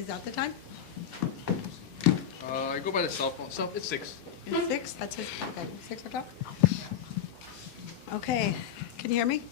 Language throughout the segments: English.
Is that the time? I go by the cell phone. So it's 6. It's 6? That's it? Okay, 6 o'clock? Okay, can you hear me?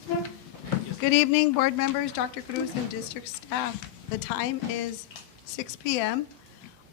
Good evening, board members, Dr. Cruz, and district staff. The time is 6 p.m.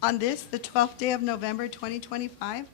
on this, the 12th day of November, 2025.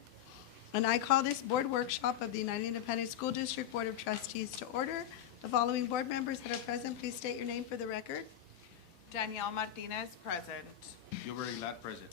And I call this board workshop of the United Independent School District Board of Trustees to order. The following board members that are present, please state your name for the record. Danielle Martinez, present. Gilbert Aguilar, present.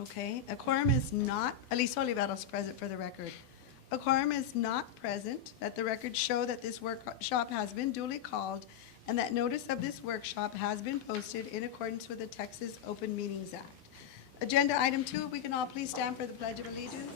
Okay, a quorum is not, Alicia Oliveros present for the record. A quorum is not present, that the records show that this workshop has been duly called and that notice of this workshop has been posted in accordance with the Texas Open Meetings Act. Agenda item 2, we can all please stand for the Pledge of Allegiance.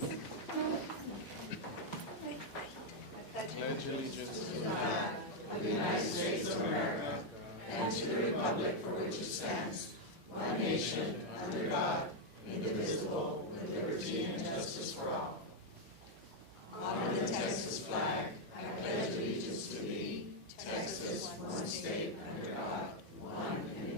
Pledge allegiance to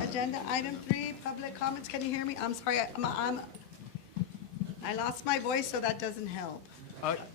Agenda item 3, public comments. Can you hear me? I'm sorry, I lost my voice, so that doesn't help.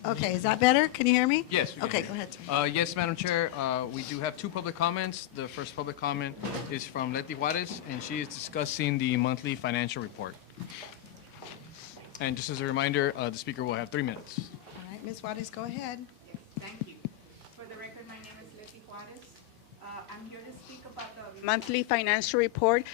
Okay, is that better? Can you hear me? Yes, we can Okay, hear go you. ahead, sir. Yes, Madam Chair, we do have 2 public comments. The first public comment is from Leti Juarez, and she is discussing the monthly financial report. And just as a reminder, the speaker will have 3 minutes. All right, Ms. Juarez, go ahead. Yes, thank you. For the record, my name is Leti Juarez. I'm here to speak about the monthly financial report.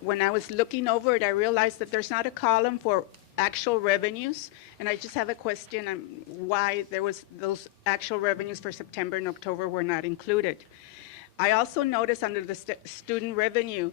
When I was looking over it, I realized that there's not a column for actual revenues, and I just have a question on why those actual revenues for September and October were not included. I also noticed under the student revenue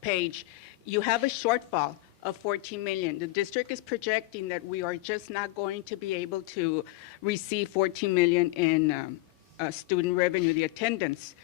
page, you have a shortfall of 14 million. The district is projecting that we are just not going to be able to receive 14 million in student revenue, the attendance.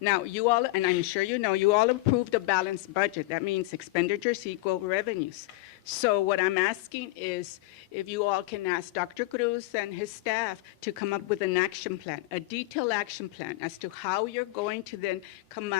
Now, you all, and I'm sure you know, you all approved a balanced budget. That means expenditures equal revenues. So what I'm asking is if you all can ask Dr. Cruz and his staff to come up with an action plan, a detailed action plan as to how you're going to then come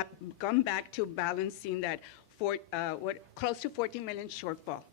back to balancing that close to 14 million shortfall.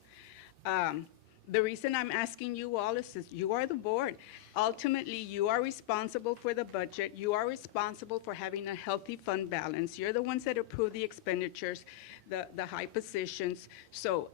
The reason I'm asking you all is you are the board. Ultimately, you are responsible for the budget. You are responsible for having a healthy fund balance. You're the ones that approve the expenditures, the high positions. So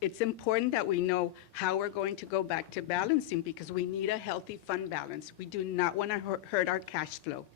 it's important that we know how we're going to go back to balancing because we need a healthy fund balance. We do not want to hurt our cash flow.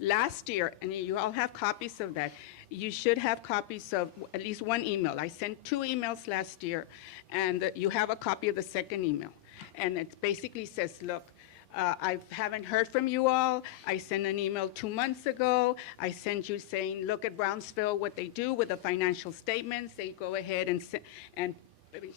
Last year, and you all have copies of that, you should have copies of at least 1 email. I sent 2 emails last year, and you have a copy of the second email. And it basically says, look, I haven't heard from you all. I sent an email 2 months ago. I sent you saying, look at Brownsville, what they do with the financial statements. They go ahead and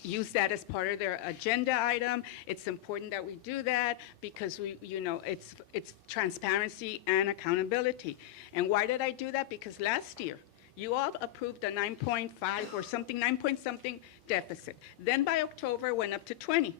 use that as part of their agenda item. It's important that we do that because it's transparency and accountability. And why did I do that? Because last year, you all approved a 9.5 or something, 9 point something deficit. Then by October, it went up to 20.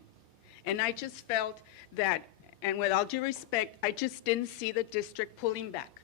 And I just felt that, and with all due respect, I just didn't see the district pulling back.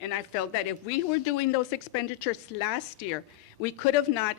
And I felt that if we were doing those expenditures last year, we could have not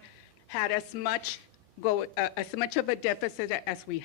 had as much of a deficit as we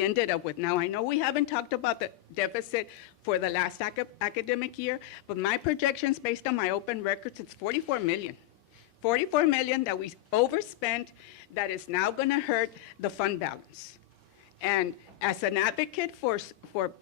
ended up with. Now, I know we haven't talked about the deficit for the last academic year, but my projections based on my open records, it's 44 million. 44 million that we overspent that is now going to hurt the fund balance. And as an advocate for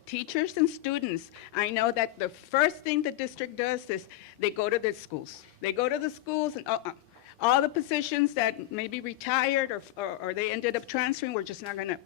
teachers and students, I know that the first thing the district does is they go to the schools. They go to the schools and all the positions that may be retired or they ended up transferring, we're just not gonna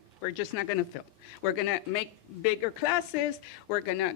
fill. We're gonna make bigger classes. We're gonna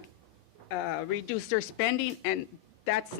reduce their spending, and that's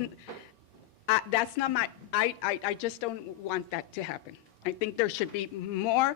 not my. I just don't want that to happen. I think there should be more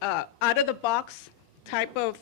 out of the box type of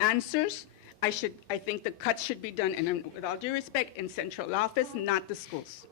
answers. I think the cuts should be done, and with all due respect, in central office, not the schools.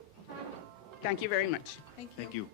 Thank you very much. Thank you. Thank you.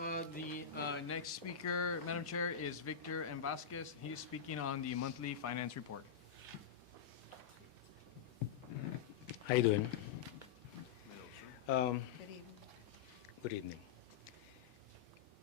The next speaker, Madam Chair, is Victor M. Vasquez. He is speaking on the monthly finance report. How you doing? Good evening. Good evening.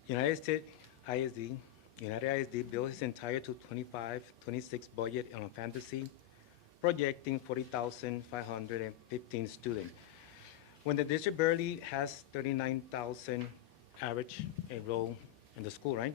United States ISD, United ISD built its entire 25-26 budget on fantasy, projecting 40,515 students. When the district barely has 39,000 average enrolled in the school, right?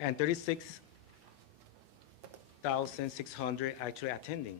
And 36,600 actually attending.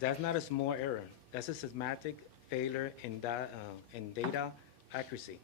That's not a small error. That's a systematic failure in data accuracy.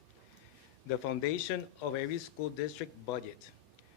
The foundation of every school district budget.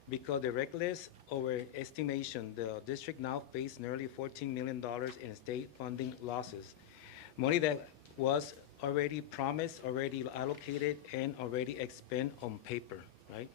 Because the reckless overestimation, the district now faces nearly $14 million in state funding losses. Money that was already promised, already allocated, and already expended on paper, right?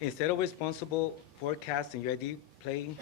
Instead of responsible forecasting, UID play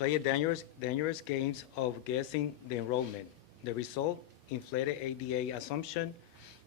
a dangerous games of guessing the enrollment. The result, inflated ADA assumption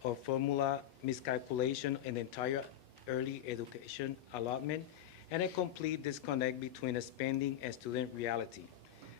of formula miscalculation and entire early education allotment, and a complete disconnect between spending and student reality.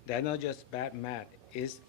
That's not just bad math, it's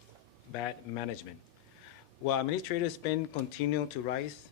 bad management. While administrative spend continue to rise,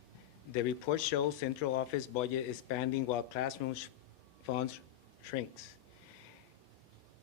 the report shows central office budget expanding while classroom funds shrinks.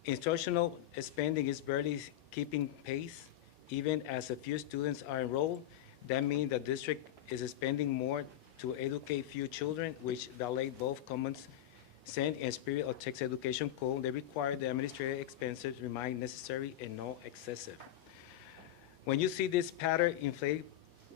Instructional spending is barely keeping pace, even as a few students are enrolled. That means the district is spending more to educate few children, which violate both common sense and spirit of Texas Education Code. They require the administrative expenses remain necessary and not excessive. When you see this pattern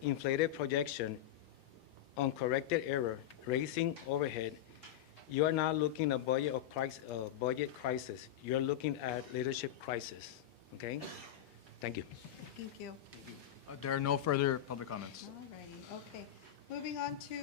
inflated projection, uncorrected error, raising overhead, you are not looking at budget crisis. You're looking at leadership crisis, okay? Thank you. Thank you. There are no further public comments. All righty, okay. Moving on to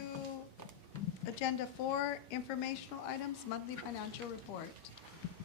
Agenda 4, informational items, monthly financial report.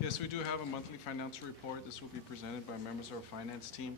Yes, we do have a monthly financial report. This will be presented by members of our finance team.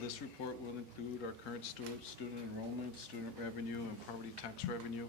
This report will include our current student enrollment, student revenue, and property tax revenue,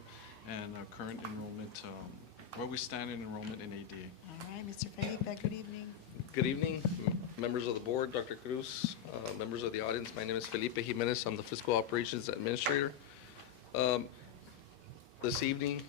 and our current enrollment, where we stand in enrollment in ADA. All right, Mr. Felipe, good evening. Good evening, members of the board, Dr. Cruz, members of the audience. My name is Felipe Jimenez. I'm the Fiscal Operations Administrator. This evening,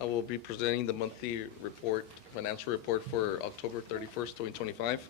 I will be presenting the monthly report, financial report for October 31st, 2025.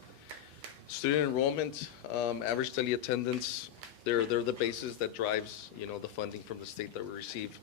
Student enrollment, average daily attendance, they're the basis that drives, the funding from the state that we receive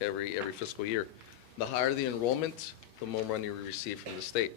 every fiscal year. The higher the enrollment, the more money we receive from the state.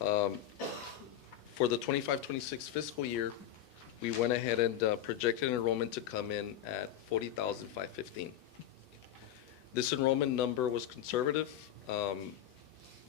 For the 25-26 fiscal year, we went ahead and projected enrollment to come in at 40,515. This enrollment number was conservative.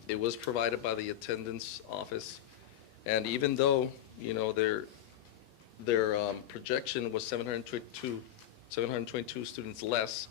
It was provided by the attendance office, and even though their projection was 722 students less,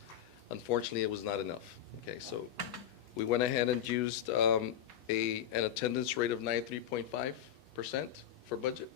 unfortunately it was not enough. Okay, so we went ahead and used an attendance rate of 93.5% for budget.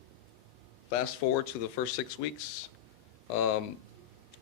Fast forward to the first 6 weeks,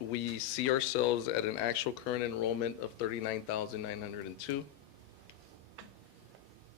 we see ourselves at an actual current enrollment of 39,902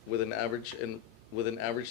with an average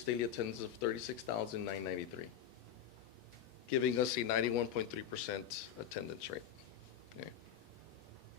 daily attendance of 36,993, giving us a 91.3% attendance rate. Okay.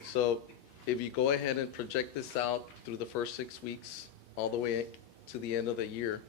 So if you go ahead and project this out through the first 6 weeks, all the way to the end of the year,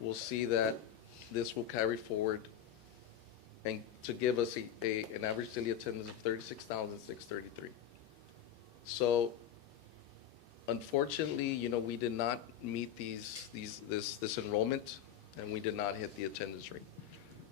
we'll see that this will carry forward and to give us an average daily attendance of 36,633. So unfortunately, we did not meet this enrollment, and we did not hit the attendance rate.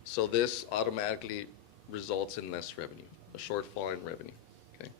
So this automatically results in less revenue, a shortfall in revenue. Okay.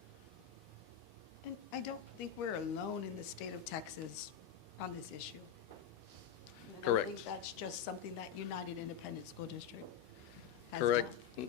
And I don't think we're alone in the state of Texas on this issue. And Correct. I think that's just something that United Independent School District has Correct. done.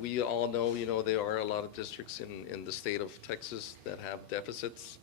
We all know, there are a lot of districts in the state of Texas that have deficits.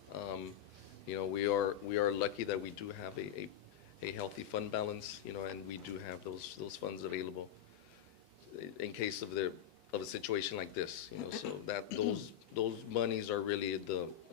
We are lucky that we do have a healthy fund balance, and we do have those funds available in case of the of a situation like this, you know, so that those monies are really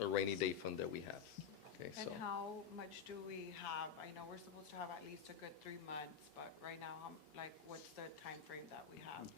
a rainy day fund that we have. Okay, And so. how much do we have? I know we're supposed to have at least a good 3 months, but right now, like, what's the time frame that we have?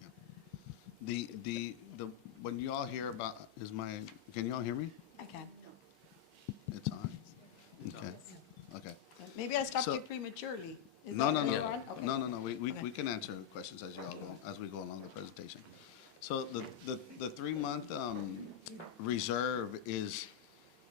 When you all hear about, can you all hear me? I can. It's on? Okay, okay. Maybe I stopped So- you prematurely. Is No, that no, what no, you're on? Okay. no, we Okay. can answer questions as you all go, as we go along the presentation. So the 3-month reserve is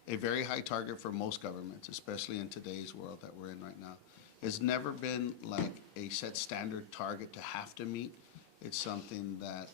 a very high target for most governments, especially in today's world that we're in right now. It's never been like a set standard target to have to meet. It's something that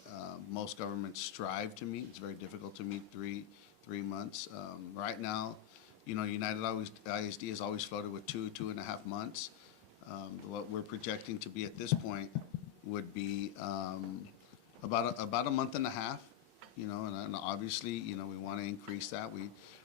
most governments strive to meet. It's very difficult to meet three months. Right now, you know, United ISD has always floated with 2.5 months. What we're projecting to be at this point would be about a month and a half, you know, and obviously, you know, we want to increase that.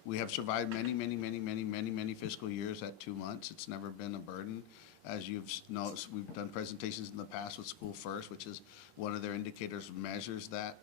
We have survived many fiscal years at 2 months. It's never been a burden. As you've noticed, we've done presentations in the past with School First, which is one of their indicators measures that.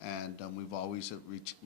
And we've always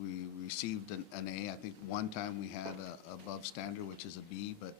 we received an A. I think one time we had a above standard, which is a B, but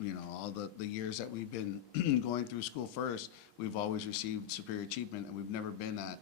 you know, all the years that we've been going through School First, we've always received superior achievement, and we've never been at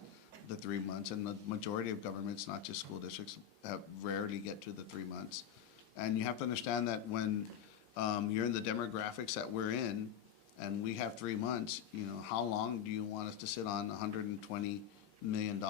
the 3 months. And the majority of governments, not just school districts, have rarely get to the 3 months. And you have to understand that when you're in the demographics that we're in, and we have 3 months, you know, how long do you want us to sit on $120 million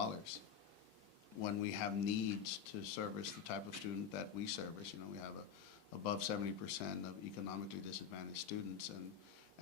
when we have needs to service the type of student that we service? You know, we have above 70% of economically disadvantaged students,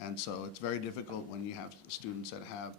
and so it's very difficult when you have students that have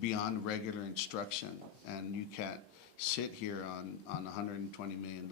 beyond regular instruction, and you can't sit here on $120 million,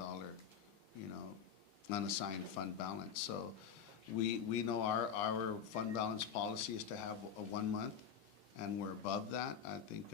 you know, unassigned fund balance. So we know our fund balance policy is to have a 1 month, and we're above that. I think,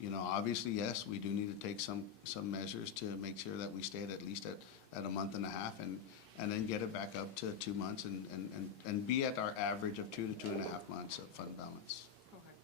you know, obviously, yes, we do need to take some measures to make sure that we stay at least at a month and a half, and then get it back up to 2 months, and be at our average of 2 to 2.5 months of fund balance. Okay,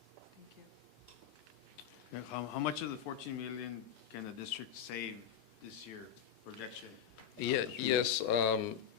thank you. How much of the 14 million can the district save this year projection? Yeah, yes,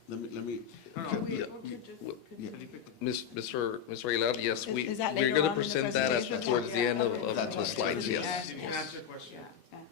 Let me, No, no, We yeah. could just, yeah. Mr. Aguilar, yes, Is that we're later gonna on in the present that presentation? towards the end of That's the right. slides, yes. You can answer the question.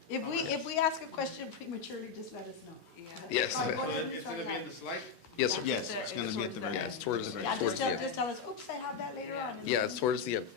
Yeah. If we ask a question prematurely, just let us know. yeah. Yes, All right, go ahead, It's Mr. gonna be in Aguilar. the slide? yes, sir. yes, it's gonna be at the very Yeah, end. it's towards Yeah, just the end. tell us, oops, I have that later on. Yeah, it's towards the end.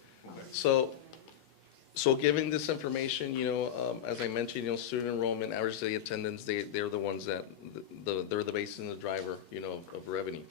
So giving this information, you know, as I mentioned, you know, student enrollment, average daily attendance, they're the ones that, they're the base and the driver, you know, of revenue.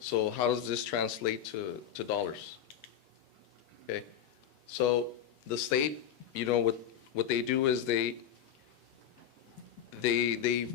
So how does this translate to dollars? Okay, so the state, you know, what they do is they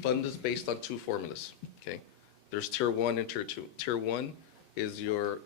fund us based on 2 formulas, okay? There's Tier 1 and Tier 2. Tier 1 is your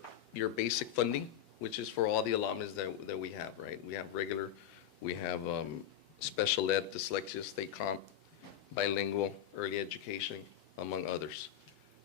basic funding, which is for all the allotments that we have, right? We have regular, we have special ed, dyslexia, state comp, bilingual, early education, among others.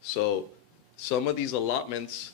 So some of these allotments,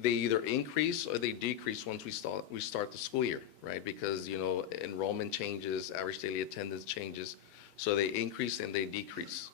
they either increase or they decrease once we start the school year, right? Because, you know, enrollment changes, average daily attendance changes, so they increase and they decrease.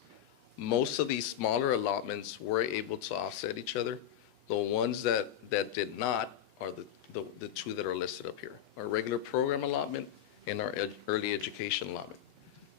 Most of these smaller allotments were able to offset each other. The ones that did not are the 2 that are listed up here, our regular program allotment and our early education allotment.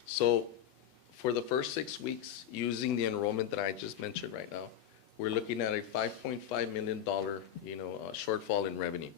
So for the first 6 weeks, using the enrollment that I just mentioned right now, we're looking at a $5.5 million, you know, shortfall in revenue.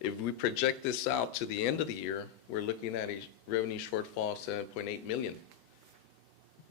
If we project this out to the end of the year, we're looking at a revenue shortfall of $7.8 million.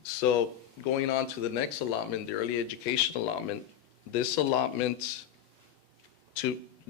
So going on to the next allotment, the early education allotment, this allotment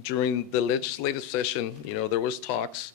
during the legislative session, you know, there was talks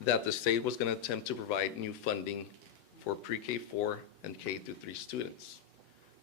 that the state was going to attempt to provide new funding for pre-K 4 and K through 3 students.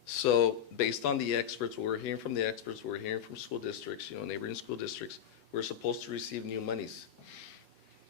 So based on the experts, we're hearing from the experts, we're hearing from school districts, you know, neighboring school districts, we're supposed to receive new monies.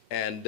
And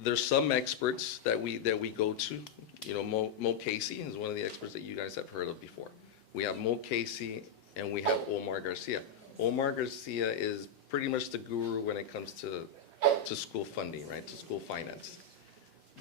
there's some experts that we go to, you know, Mo Casey is one of the experts that you guys have heard of before. We have Mo Casey and we have Omar Garcia. Omar Garcia is pretty much the guru when it comes to school funding, right, to school finance.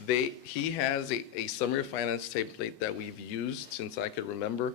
He has a summary finance template that we've used since I could remember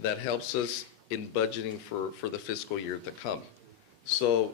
that helps us in budgeting for the fiscal year to come. So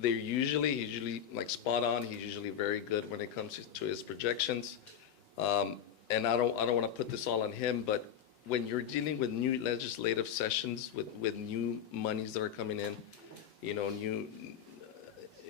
he's usually like spot on. He's usually very good when it comes to his projections. And I don't want to put this all on him, but when you're dealing with new legislative sessions, with new monies that are coming in, you know,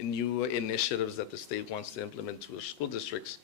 new initiatives that the state wants to implement to the school districts,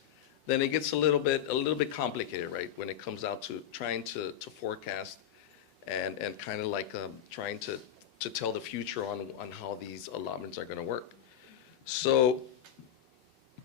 then it gets a little bit complicated, right? When it comes out to trying to forecast and kind of like trying to tell the future on how these allotments are going to work. So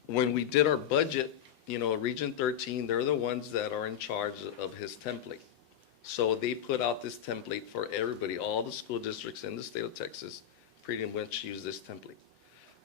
when we did our budget, you know, Region 13, they're the ones that are in charge of his template. So they put out this template for everybody. All the school districts in the state of Texas pretty much use this template.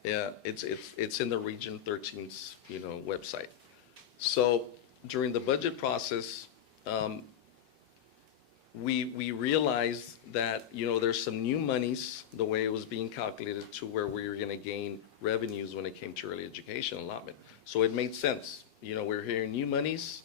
Yeah, it's in the Region 13's, you know, website. So during the budget process, we realized that, you know, there's some new monies, the way it was being calculated, to where we were going to gain revenues when it came to early education allotment. So it made sense. You know, we're hearing new monies.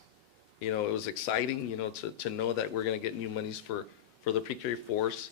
You know, it was exciting, you know, to know that we're going to get new monies for the pre-K 4s,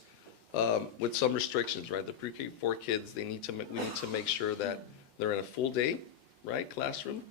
with some restrictions, right? The pre-K 4 kids, we need to make sure that they're in a full day, right, classroom,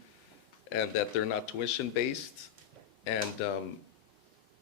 and that they're not tuition based, and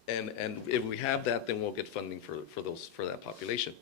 if we have that, then we'll get funding for that population.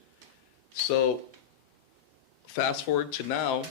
So fast forward to now,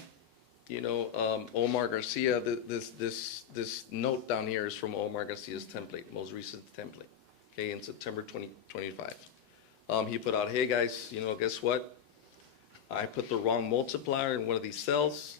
you know, Omar Garcia, this note down here is from Omar Garcia's template, most recent template, okay, in September 2025. He put out, hey guys, you know, guess what? I put the wrong multiplier in one of these cells,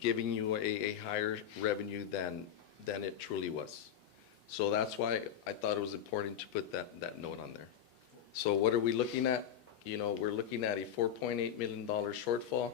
giving you a higher revenue than it truly was. So that's why I thought it was important to put that note on there. So what are we looking at? You know, we're looking at a $4.8 million shortfall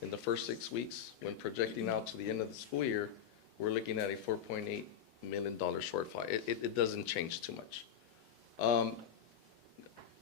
in the first 6 weeks. When projecting out to the end of the school year, we're looking at a $4.8 million shortfall. It doesn't change too much.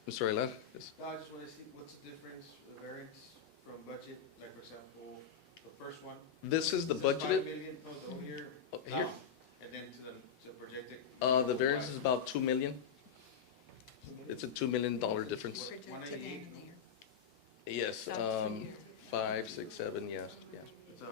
Mr. Ayala? Yes. No, I just want to see what's the difference, the variance from budget, like for example, the first one. This is the This budgeted. 5 million goes over here, Here? now, and then to projected. The variance is about $2 million. It's a $2 million difference. Projected 188. end of the year. Yes, That's the year. 5, 6, 7, yeah. So,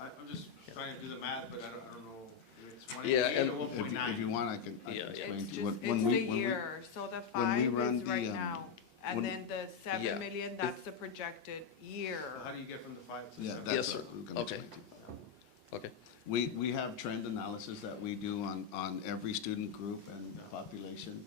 I'm just trying to do the math, but I don't know if it's Yeah, 188 and- or If you 1.9. want, I can Yeah, yeah. explain It's to just, you. it's When the we- year, so the when we 5 run is the, right now, and when- then the Yeah. 7 million, that's the projected year. So how do you get from the 5 to Yeah, 7? Yes, that's sir. what we're gonna Okay. explain to you. Okay. We have trend analysis that we do on every student group and population.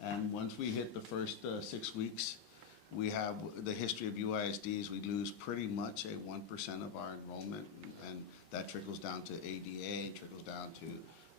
And once we hit the first 6 weeks, we have the history of UISDs. We lose pretty much a 1% of our enrollment, and that trickles down to ADA, trickles down to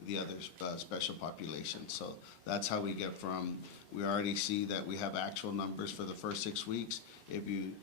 the other special populations. So that's how we get from, we already see that we have actual numbers for the first 6 weeks. If you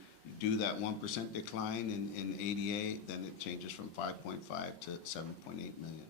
do that 1% decline in ADA, then it changes from 5.5 to 7.8 million.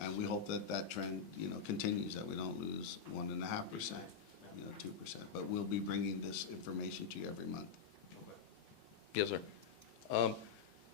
And we hope that that trend, you know, continues, that we don't lose 1.5%, you know, 2%. But we'll be bringing this information to you every month. Yes, sir.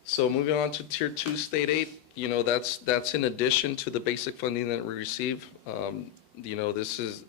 So moving on to Tier 2 State Aid, you know, that's in addition to the basic funding that we receive. You know, this is,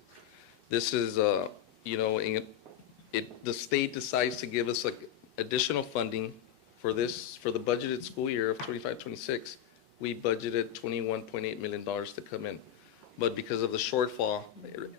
you know, the state decides to give us like additional funding for the budgeted school year of 25-26. We budgeted $21.8 million to come in. But because of the shortfall,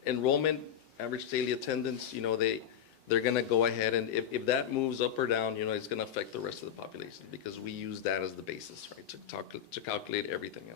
enrollment, average daily attendance, you know, they're gonna go ahead, and if that moves up or down, you know, it's gonna affect the rest of the population, because we use that as the basis, right, to calculate everything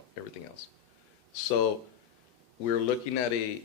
else. So we're looking at a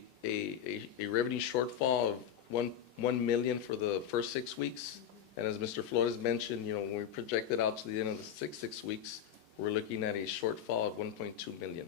revenue shortfall of 1 million for the first 6 weeks. And as Mr. Flores mentioned, you know, when we project it out to the end of the 6 weeks, we're looking at a shortfall of 1.2 million.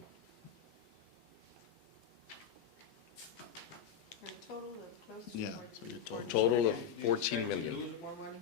For a total of close to Yeah, 14. so your total. Total of Do you 14 expect to million. lose more money?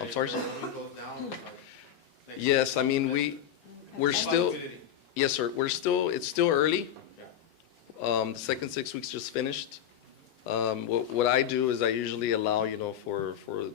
I'm sorry, sir? If the enrollment goes down, like, next Yes, I mean, year? we're still, Possibility. yes, sir, it's still early. The second 6 weeks just finished. What I do is I usually allow, you know, for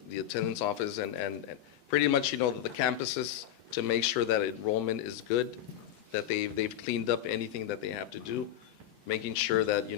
the attendance office and pretty much, you know, the campuses to make sure that enrollment is good, that they've cleaned up anything that they have to do, making sure that,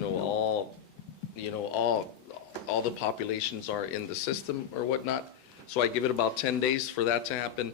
all the populations are in the system or whatnot. So I give it about 10 days for that to happen.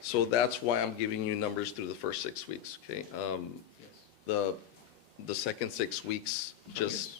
So that's why I'm giving you numbers through the first 6 weeks, okay? The second 6 weeks just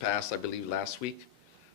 passed, I believe, last week.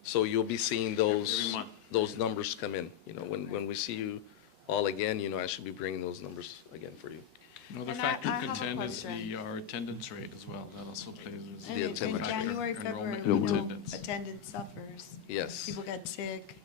So you'll be seeing Every month. those numbers come in. When we see you all again, I should be bringing those numbers again for you. Another And factor I to have a contend is question. our attendance rate as well. That also plays And The in attendance. January, February, Enrollment we and know attendance. attendance suffers. Yes. People get sick.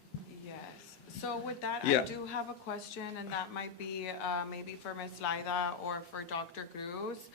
Yes, so with that, I Yeah. do have a question, and that might be maybe for Ms. Laida or for Dr. Cruz.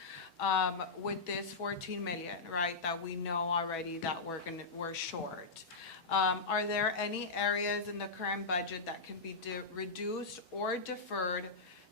With this 14 million, right, that we know already that we're short, are there any areas in the current budget that can be reduced or deferred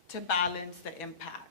to balance the impact?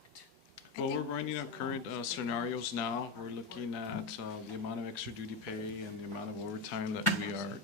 Well, we're running our current scenarios now. We're looking at the amount of extra duty pay and the amount of overtime that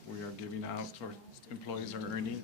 we are giving out, or employees are earning.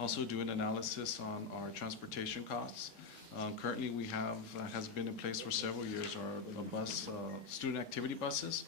Also do an analysis on our transportation costs. Currently, we have, has been in place for several years, our student activity buses.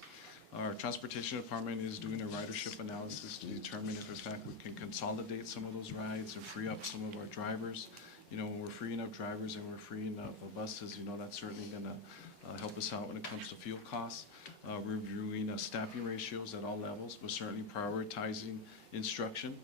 Our transportation department is doing a ridership analysis to determine if in fact we can consolidate some of those rides and free up some of our drivers. When we're freeing up drivers and we're freeing up buses, that's certainly gonna help us out when it comes to fuel costs. Reviewing staffing ratios at all levels, but certainly prioritizing instruction,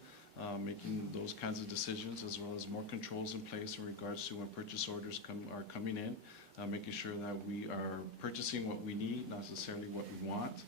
making those kinds of decisions, as well as more controls in place in regards to when purchase orders are coming in, making sure that we are purchasing what we need, not necessarily what we want.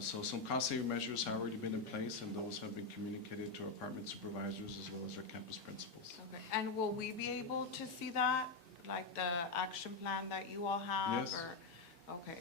So some cost-saving measures have already been in place, and those have been communicated to our department supervisors as well as our campus principals. Okay, and will we be able to see that, like the action plan that you all have? Yes. Okay,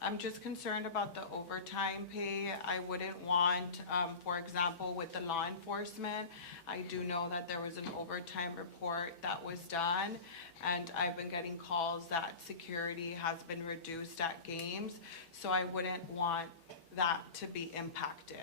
I'm just concerned about the overtime pay. I wouldn't want, for example, with the law enforcement, I do know that there was an overtime report that was done, and I've been getting calls that security has been reduced at games, so I wouldn't want that to be impacted.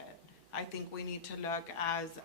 I think we need to look, as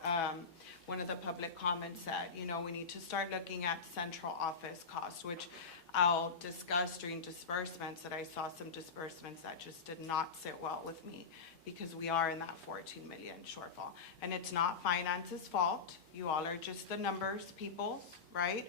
one of the public comments said, we need to start looking at central office costs, which I'll discuss during disbursements, that I saw some disbursements that just did not sit well with me, because we are in that 14 million shortfall. And it's not finance's fault. You all are just the numbers people, right?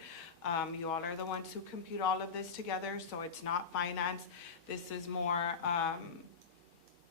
You all are the ones who compute all of this together, so it's not finance. This is more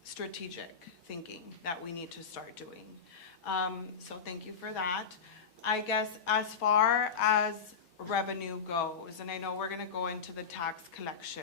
strategic thinking that we need to start doing. So thank you for that. I guess as far as revenue goes, and I know we're gonna go into the tax collection,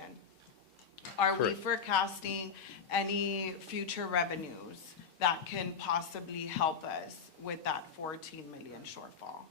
are we Correct. forecasting any future revenues that can possibly help us with that 14 million shortfall?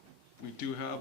We do have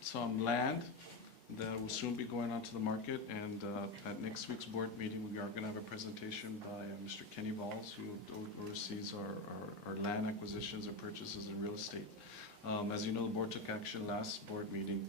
some land that will soon be going onto the market, and at next week's board meeting, we are going to have a presentation by Mr. Kenny Balls, who oversees our land acquisitions and purchases in real estate. As you know, the board took action last board meeting,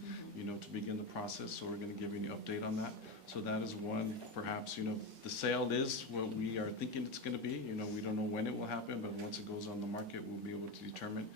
to begin the process, so we're going to give you an update on that. So that is one, perhaps, the sale is what we are thinking it's going to be. We don't know when it will happen, but once it goes on the market, we'll be able to determine.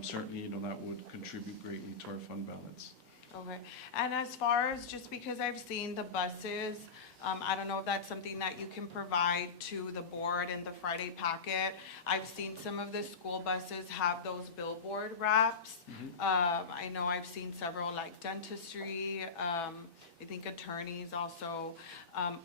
Certainly, that would contribute greatly to our fund balance. Okay, and as far as, just because I've seen the buses, I don't know if that's something that you can provide to the board in the Friday packet. I've seen some of the school buses have those billboard wraps. I know I've seen several, like dentistry, I think attorneys also.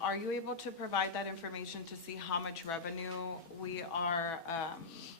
Are you able to provide that information to see how much revenue we are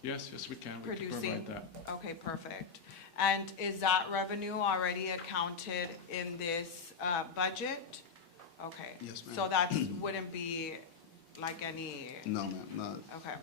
Yes, we can. We can producing? provide that. Okay, perfect. And is that revenue already accounted in this budget? Okay. Yes, ma'am. So that wouldn't be like any, No, ma'am, no. okay,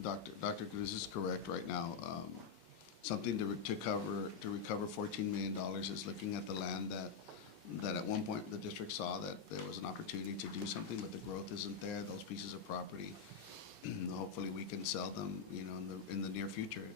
Dr. Cruz is correct right now. Something to recover $14 million is looking at the land that at one point the district saw that there was an opportunity to do something, but the growth isn't there. Those pieces of property, hopefully we can sell them, in the near future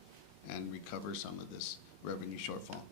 and recover some of this revenue shortfall.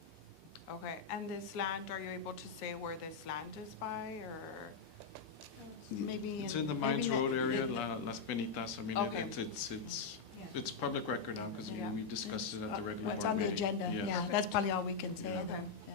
okay. And this land, are you able to say where this land is by, or? Maybe. It's in the Mines Road area, it- Las Penitas. I mean, Okay. it's public record now, because Yeah. we discussed it at the regular board meeting. What's on the agenda, Yes. yeah, that's probably all we can say Okay. then, yeah.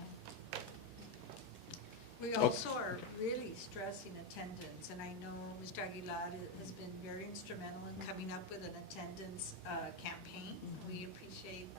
We also are really stressing attendance, and I know Mr. Aguilar has been very instrumental in coming up with an attendance campaign. We appreciate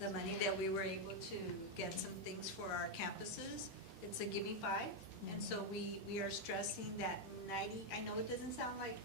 the money that we were able to get some things for our campuses. It's a Give Me Five, and so we are stressing that 90, I know it doesn't sound like,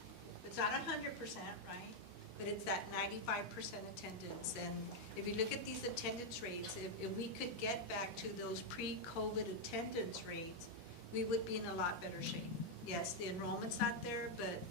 it's not 100%, right? But it's that 95% attendance. And if you look at these attendance rates, if we could get back to those pre-COVID attendance rates, we would be in a lot better shape. Yes, the enrollment's not there, but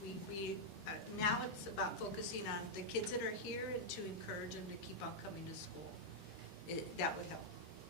now it's about focusing on the kids that are here and to encourage them to keep on coming to school. That would help.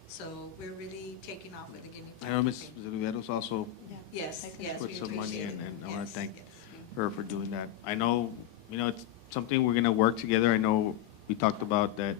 So we're really taking off with the Give Me Five. I know Ms. campaign. Riveros also Yes, yes, put we some money appreciate in, it. and I want Yes, to thank yes. her for doing that. I know, it's something we're going to work together. I know we talked about that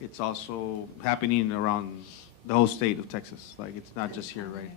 it's also happening around the whole state of Texas. Like, it's not just here, right?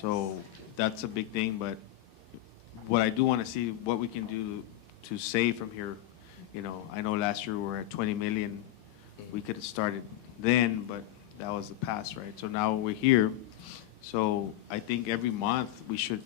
So that's a big thing, but what I do want to see, what we can do to save from here. I know last year we were at 20 million. We could have started then, but that was the past, right? So now we're here. So I think every month we should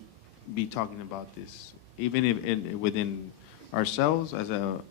be talking about this, even if within ourselves as a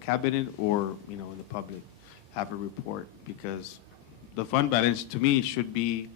cabinet or in the public, have a report, because the fund balance to me should be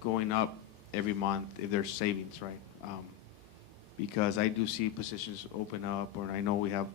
going up every month if there's savings, right? Because I do see positions open up, or I know we have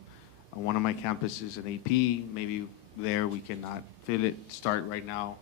on one of my campuses an AP, maybe there we cannot fill it, start right now.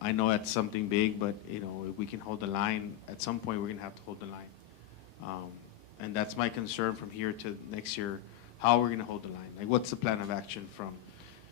I know that's something big, but if we can hold the line, at some point we're gonna have to hold the line. And that's my concern from here to next year, how we're gonna hold the line. Like, what's the plan of action from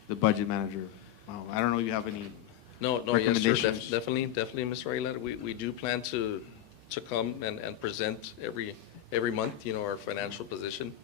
the budget manager? I don't know if you have any No, yes, sir, recommendations. definitely, Mr. Aguilar. We do plan to come and present every month, our financial position.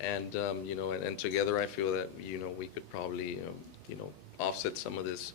And, and together I feel that, we could probably, offset some of this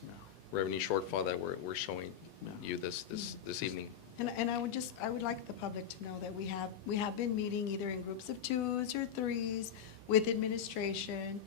revenue shortfall that we're showing you this evening. And I would like the public to know that we have been meeting either in groups of 2s or 3s with administration,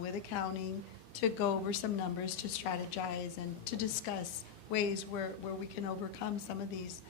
with accounting, to go over some numbers, to strategize, and to discuss ways where we can overcome some of these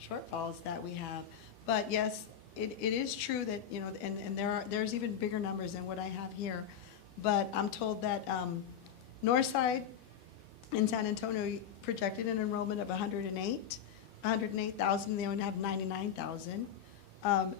shortfalls that we have. But yes, it is true that, and there's even bigger numbers than what I have here. But I'm told that Northside in San Antonio projected an enrollment of 108,000, they only have 99,000.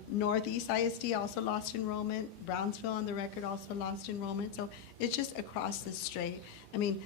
Northeast ISD also lost enrollment. Brownsville, on the record, also lost enrollment. So it's just across the strait. I mean,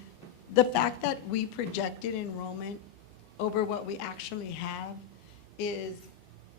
the fact that we projected enrollment over what we actually have is,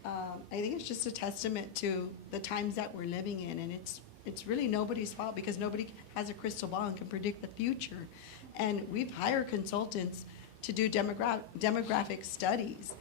I think it's just a testament to the times that we're living in. And it's really nobody's fault, because nobody has a crystal ball and can predict the future. And we've hired consultants to do demographic studies.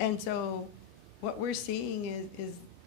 And so what we're seeing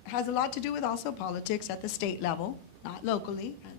has a lot to do with also politics at the state level, not locally, at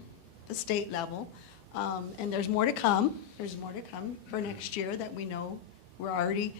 the state level. And there's more to come. There's more to come for next year that we know. We're already,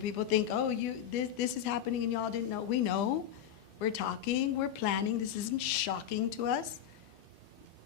people think, oh, this is happening and y'all didn't know. We know. We're talking, we're planning. This isn't shocking to us.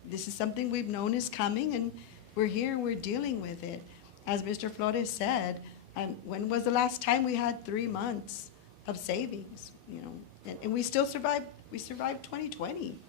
This is something we've known is coming, and we're here, we're dealing with it. As Mr. Flores said, when was the last time we had 3 months of savings? And we still survived. We survived 2020.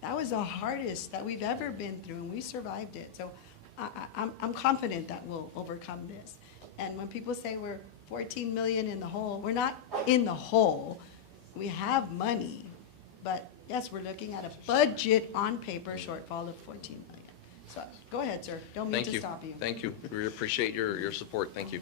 That was the hardest that we've ever been through, and we survived it. So I'm confident that we'll overcome this. And when people say we're 14 million in the hole, we're not in the hole. We have money, but yes, we're looking at a budget on paper shortfall of 14 million. So go ahead, sir. Don't mean to stop you. Thank you. We appreciate your support. Thank you.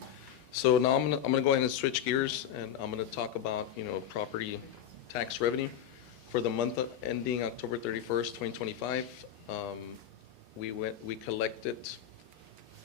So now I'm gonna go ahead and switch gears, and I'm gonna talk about, property tax revenue. For the month ending October 31st, 2025, we collected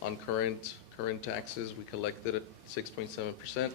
on current taxes, we collected at 6.7%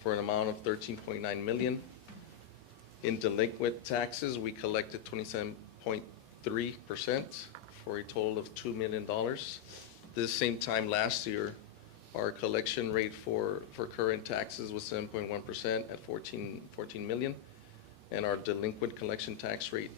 for an amount of 13.9 million. In delinquent taxes, we collected 27.3% for a total of $2 million. This same time last year, our collection rate for current taxes was 7.1% at 14 million. And our delinquent collection tax rate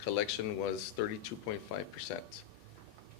collection was 32.5%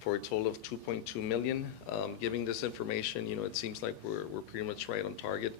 for a total of 2.2 million. Giving this information, it seems like we're pretty much right on target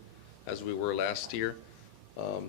as we were last year.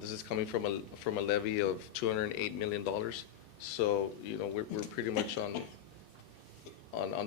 This is coming from a levy of $208 million. So, we're pretty much on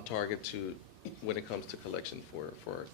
target when it comes to collection for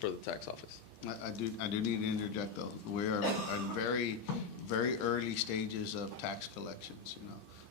the tax office. I do need to interject though. We are in very, very early stages of tax collections,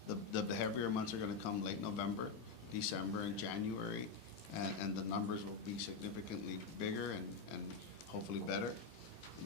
The heavier months are gonna come late November, December, and January, and the numbers will be significantly bigger and hopefully better.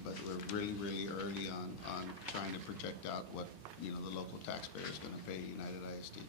But we're really, really early on trying to project out what, the local taxpayer is gonna pay United ISD.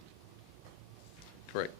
Correct.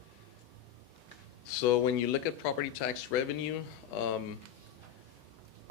So when you look at property tax revenue,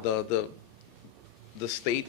the state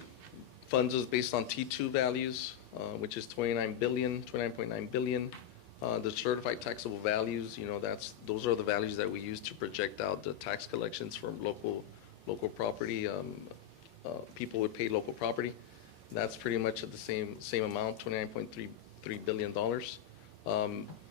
funds us based on T2 values, which is 29.9 billion. The certified taxable values, those are the values that we use to project out the tax collections from local property. People would pay local property. That's pretty much at the same amount, $29.3 billion.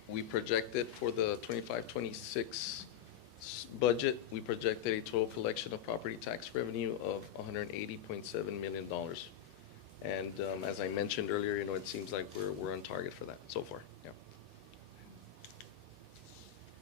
We projected for the 25-26 budget, we projected a total collection of property tax revenue of $180.7 million. And as I mentioned earlier, it seems like we're on target for that so far. Yeah.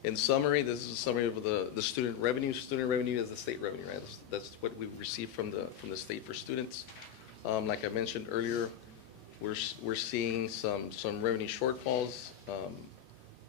In summary, this is a summary of the student revenue. Student revenue is the state revenue, right? That's what we receive from the state for students. Like I mentioned earlier, we're seeing some revenue shortfalls.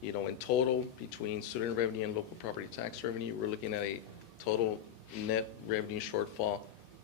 In total, between student revenue and local property tax revenue, we're looking at a total net revenue shortfall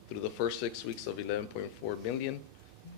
through the first 6 weeks of 11.4 million.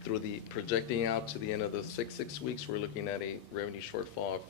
Through the projecting out to the end of the six weeks, we're looking at a revenue shortfall of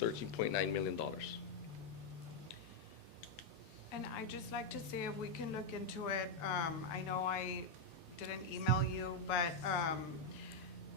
$13.9 million. And I'd just like to say if we can look into it, I know I didn't email you, but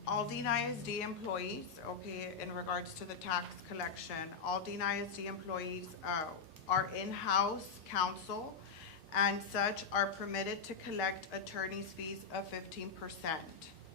Aldine ISD employees, okay, in regards to the tax collection, Aldine ISD employees are in-house counsel and such are permitted to collect attorney's fees of 15%,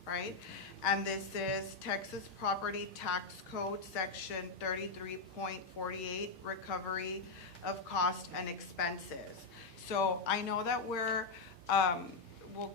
right? And this is Texas Property Tax Code, Section 33.48, recovery of cost and expenses. So I know that we'll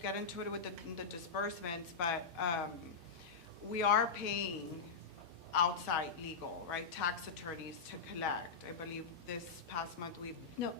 get into it with the disbursements, but we are paying outside legal, right, tax attorneys to collect. I believe this past month we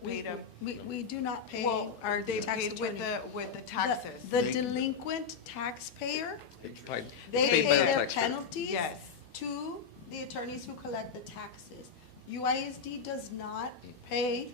paid a. We do not pay Well, our they tax paid attorney. with the taxes. The delinquent taxpayer, they Paid pay by the their taxpayer. penalties Yes. to the attorneys who collect the taxes. UISD does not pay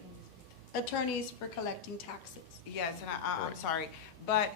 attorneys for collecting taxes. Yes, and I'm Right. sorry, but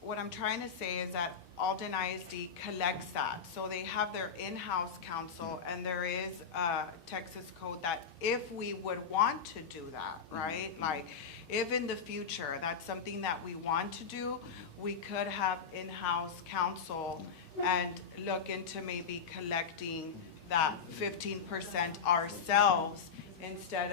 what I'm trying to say is that Alden ISD collects that. So they have their in-house counsel, and there is a Texas code that if we would want to do that, right? Like, if in the future that's something that we want to do, we could have in-house counsel and look into maybe collecting that 15% ourselves instead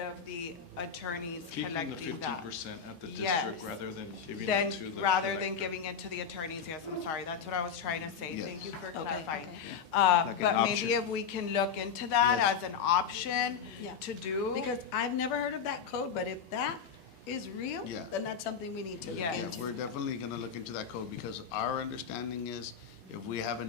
of the attorneys Keeping the collecting that. 15% at the Yes. district rather than giving Then, it to the rather than collector. giving it to the attorneys, yes, I'm sorry, that's what I was trying to say, Yes. thank you for Okay, clarifying. okay. Like an But option. maybe if we can look into that Yes. as an option Yeah. to do. Because I've never heard of that code, but if that is real, Yeah. then that's something we need to look Yeah. Yeah, into. we're definitely gonna look into that code, because our understanding is if we have an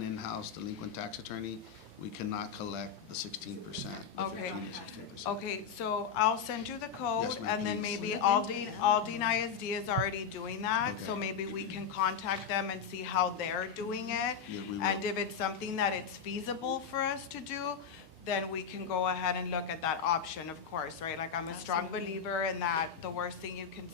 in-house delinquent tax attorney, we cannot collect the 16%, the Okay. 15 to 16%. Okay, so I'll send you the code, Yes, ma'am, and then please. maybe Aldine ISD is already doing that, so Okay. maybe we can contact them and see how they're doing it. Yeah, we will. And if it's something that it's feasible for us to do, then we can go ahead and look at that option, of course, right? Like, I'm a strong believer in that the worst thing you can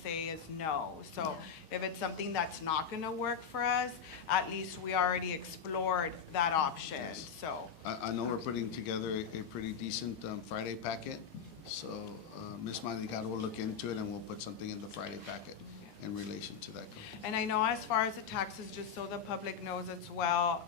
say is no. So if it's something that's not gonna work for us, at least we already explored that option, Yes. so. I know we're putting together a pretty decent Friday packet, so Ms. Malincado will look into it, and we'll put something in the Friday packet in relation to that code. And I know as far as the taxes, just so the public knows as well,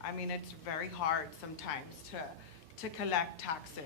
I mean, it's very hard sometimes to collect taxes.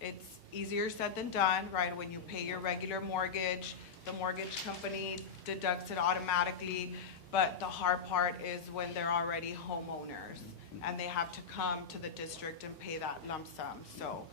It's easier said than done, right? When you pay your regular mortgage, the mortgage company deducts it automatically. But the hard part is when they're already homeowners and they have to come to the district and pay that lump sum. So,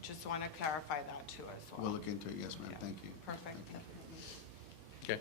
just want to clarify that too as well. We'll look into it, yes, ma'am, Yeah. thank you. Perfect. Thank you. Okay.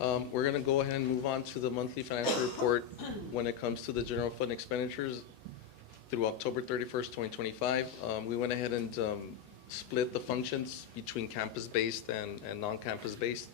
We're gonna go ahead and move on to the monthly financial report when it comes to the general fund expenditures through October 31st, 2025. We went ahead and split the functions between campus-based and non-campus-based.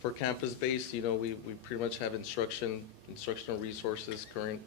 For campus-based, you know, we pretty much have instructional resources, current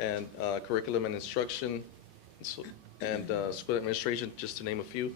and curriculum and instruction, and school administration, just to name a few.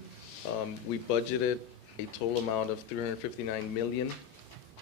We budgeted a total amount of $359 million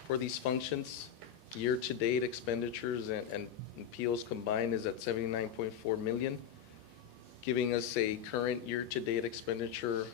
for these functions. Year-to-date expenditures and POs combined is at $79.4 million, giving us a current year-to-date expenditure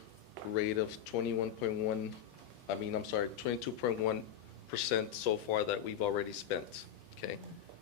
rate of 22.1% so far that we've already spent, okay?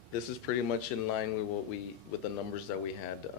This is pretty much in line with the numbers that we had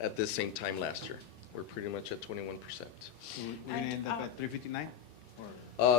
at this same time last year. We're pretty much at 21%. We're gonna end up at 359?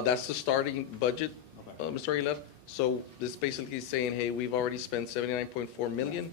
That's the starting budget, Mr. Aguilar. So this basically is saying, hey, we've already spent 79.4 million,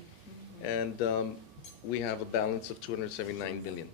and we have a balance of 279 million.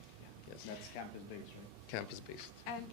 Yes, That's campus-based, right? campus-based. And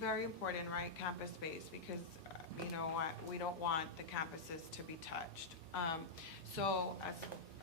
very important, right, campus-based, because, you know, we don't want the campuses to be touched. So as,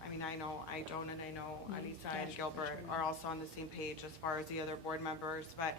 I mean, I know I don't, and I know Alisa and Gilbert are also on the same page as far as the other board members, but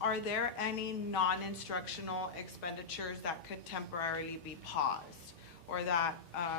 are there any non-instructional expenditures that could temporarily be paused? Or that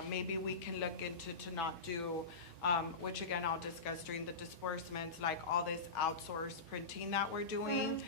maybe we can look into to not do, which again, I'll discuss during the disbursements, like all this outsourced printing that we're doing.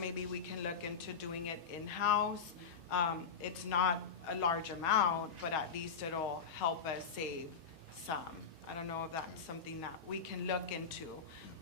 Maybe we can look into doing it in-house. It's not a large amount, but at least it'll help us save some. I don't know if that's something that we can look into,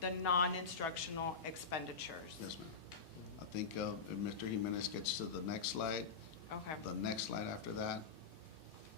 the non-instructional expenditures. Yes, ma'am. I think if Mr. Jimenez gets to the next slide, Okay. the next slide after that,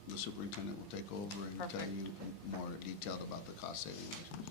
the superintendent will take over and tell Perfect. you more detailed about the cost saving measures.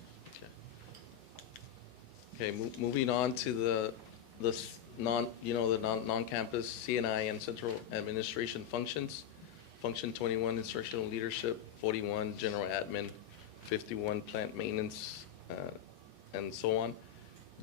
Okay, moving on to the non-campus CNI and central administration functions. Function 21, instructional leadership, 41, general admin, 51, plant maintenance, and so on.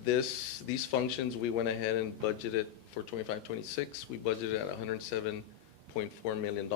These functions, we went ahead and budgeted for 25-26. We budgeted at $107.4 million.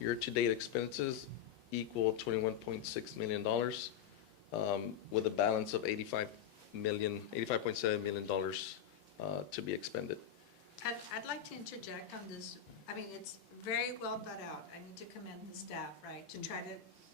Year-to-date expenses equal $21.6 million, with a balance of $85.7 million to be expended. I'd like to interject on this. I mean, it's very well thought out. I need to commend the staff, right, to try to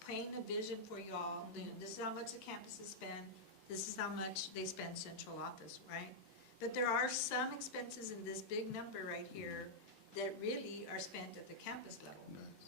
paint a vision for y'all. This is how much the campuses spend. This is how much they spend central office, right? But there are some expenses in this big number right here that really are spent at the campus level.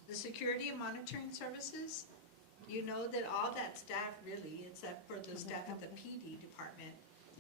The security and monitoring services, you know that all that staff really, except for the staff at the PD department,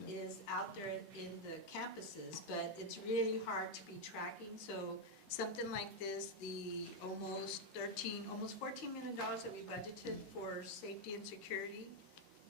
is out there in the campuses, but it's really hard to be tracking. So something like this, the almost $14 million that we budgeted for safety and security,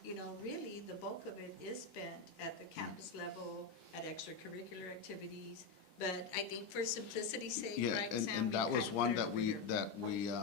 you know, really the bulk of it is spent at the campus level, at extracurricular activities. But I think for simplicity's sake, Yeah, right, and, Sam? and that we was kind of one put it that over we, here.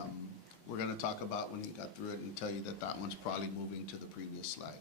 we're gonna talk about when he got through it and tell you that that one's probably moving to the previous slide.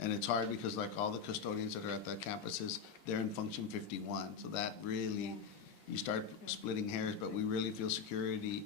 And it's hard because like all the custodians that are at the campuses, they're in function 51, so that really, you start splitting hairs, but we really feel security,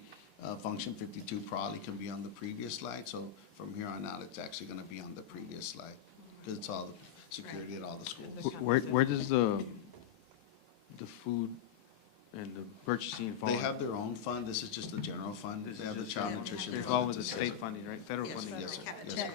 function 52 probably can be on the previous slide, so from here on out, it's actually gonna be on the previous slide, because it's all the security at all the schools. Where does the food and the purchasing fall? They in? have their own fund, this is just the general fund, This they is have the just- child Yeah. nutrition They're fund. involved with the that's state separate. funding, right? Federal Yes, funding. from Yes, the sir. cafeteria.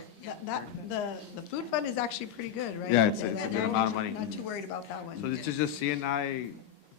Yeah. The food fund is actually pretty good, right? Yeah, it's a good They're amount of money. Not too worried about that one. So this is just CNI,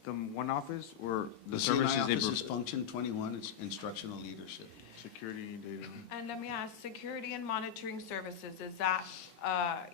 the one office, or the The CNI services they office is provide? function 21, it's instructional leadership. Security data. And let me ask, security and monitoring services, is that,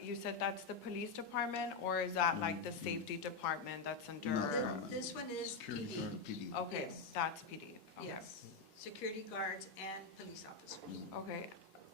you said that's the police department, or is that like the safety department that's under? No. This one is PD, The PD. Okay, Yes. that's PD, okay. yes. Security guards and police officers. Okay,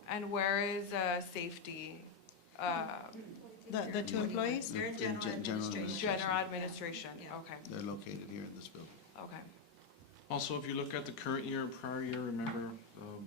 and where is, safety, The two employees? They're in general General administration. general administration, Yeah. okay, They're located here in this building. okay. Also, if you look at the current year and prior year, remember,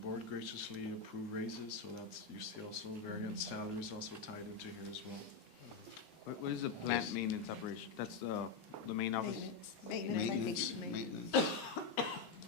board graciously approved raises, so that's, you see also variance salaries also tied into here as well. What is the plant maintenance operation? That's the main office? Maintenance, I think. Maintenance.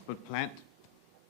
But plant,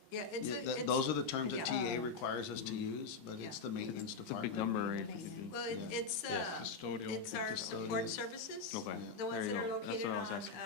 Yeah, it's Yeah, a, it's. those are the terms that yeah. TA requires us to use, but it's the maintenance it's a department. big number, right? if you think. Well, Yeah. it's, Custodial. it's our support services. Okay. The ones There you that are go. That's located what I on, was asking.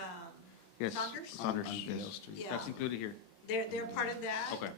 Yes, Saunders? Saunders, On yes. Dale Street. Yeah. That's included here. They're part of that. Okay.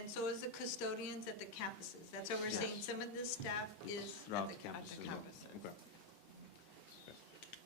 And so is the custodians at the campuses. That's what we're Yes. saying. Some of the staff is at Throughout the the At campuses. the campuses. Okay.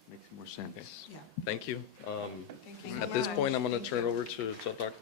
Makes more sense. Yeah. Thank you. Thank you so At this much. point, I'm going to Thank turn it you. over to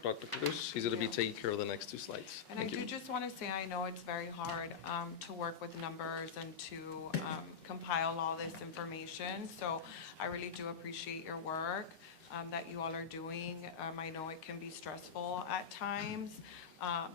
Dr. Cruz. He's going to be taking care of the next two slides. And I Thank do you. just want to say, I know it's very hard to work with numbers and to compile all this information. So I really do appreciate your work that you all are doing. I know it can be stressful at times,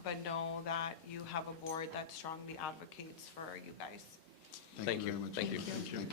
but know that you have a board that strongly advocates for you guys. Thank you. very much. Thank you. Thank you.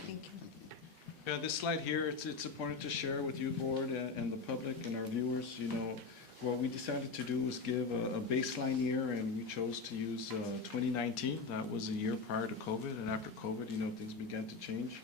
Yeah, this slide here, it's important to share with you, board, and the public and our viewers. You know, what we decided to do was give a baseline year, and we chose to use 2019. That was a year prior to COVID, and after COVID, you know, things began to change.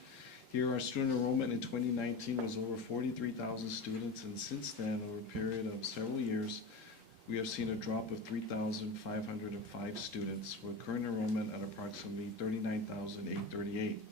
Here, our student enrollment in 2019 was over 43,000 students, and since then, over a period of several years, we have seen a drop of 3,505 students, with current enrollment at approximately 39,838.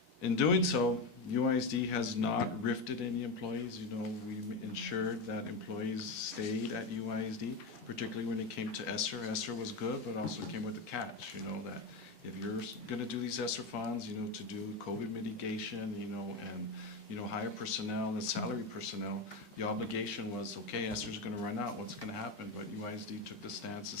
In doing so, UISD has not rifted any employees. You know, we ensured that employees stayed at UISD, particularly when it came to ESSER. ESSER was good, but also came with a catch, you know, that if you're gonna do these ESSER funds, you know, to do COVID mitigation, you know, and, you know, hire personnel and salary personnel, the obligation was, okay, ESSER's gonna run out, what's gonna happen? But UISD took the stance and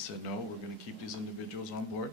said, no, we're gonna keep these individuals on board.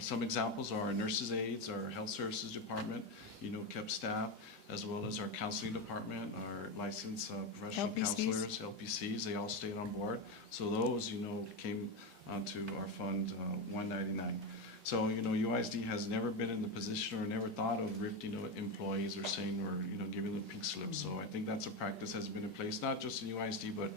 Some examples are our nurses' aides, our health services department, you know, kept staff, as well as our counseling department, our licensed professional LPCs. counselors, LPCs, they all stayed on board. So those, you know, came onto our Fund 199. So, you know, UISD has never been in the position or never thought of rifting employees or saying, or, you know, giving them pink slips. So I think that's a practice that's been in place, not just in UISD, but,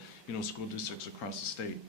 you know, school districts across the state.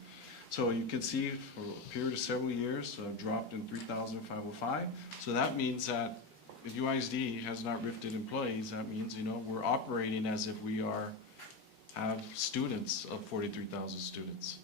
So you can see for a period of several years, dropped in 3,505. So that means that if UISD has not rifted employees, that means, you know, we're operating as if we have students of 43,000 students.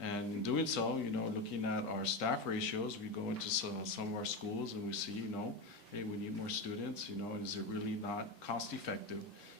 And in doing so, you know, looking at our staff ratios, we go into some of our schools and we see, you know, hey, we need more students, you know, and is it really not cost effective,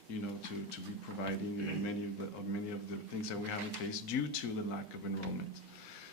you know, to be providing, you know, many of the things that we have in place due to the lack of enrollment.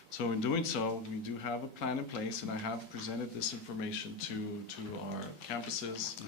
So in doing so, we do have a plan in place, and I have presented this information to our campuses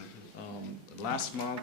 last month,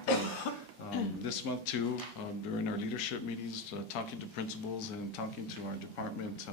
and this month too, during our leadership meetings, talking to principals and talking to our department,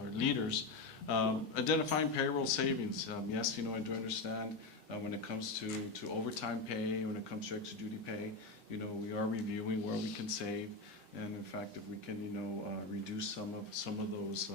our leaders, identifying payroll savings. Yes, you know, I do understand when it comes to overtime pay, when it comes to extra duty pay, you know, we are reviewing where we can save, and in fact, if we can, you know, reduce some of those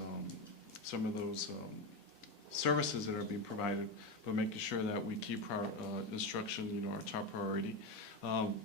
services that are being provided, but making sure that we keep our instruction, you know, our top priority.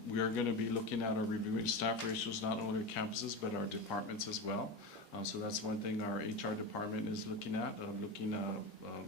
We are going to be looking at our reviewing staff ratios, not only at campuses, but our departments as well. So that's one thing our HR department is looking at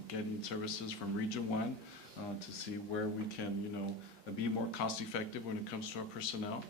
getting services from Region 1 to see where we can, you know, be more cost effective when it comes to our personnel.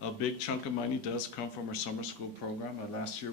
A big chunk of money does come from our summer school program. Last year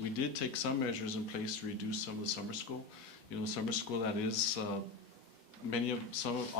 we did take some measures in place to reduce some of the summer school. You know, summer school that is a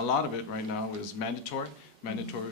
lot of it right now is mandatory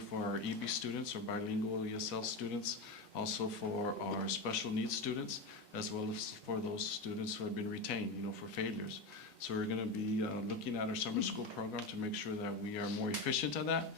for our EB students or bilingual ESL students, also for our special needs students, as well as for those students who have been retained, you know, for failures. So we're going to be looking at our summer school program to make sure that we are more efficient at that.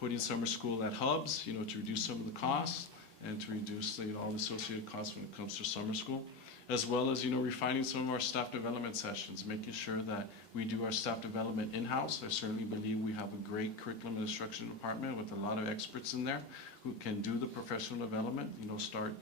Putting summer school at hubs, you know, to reduce some of the costs and to reduce, you know, all the associated costs when it comes to summer school, as well as, you know, refining some of our staff development sessions, making sure that we do our staff development in-house. I certainly believe we have a great curriculum and instruction department with a lot of experts in there who can do the professional development, you know, start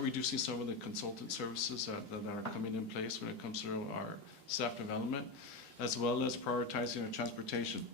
reducing some of the consultant services that are coming in place when it comes to our staff development, as well as prioritizing our transportation.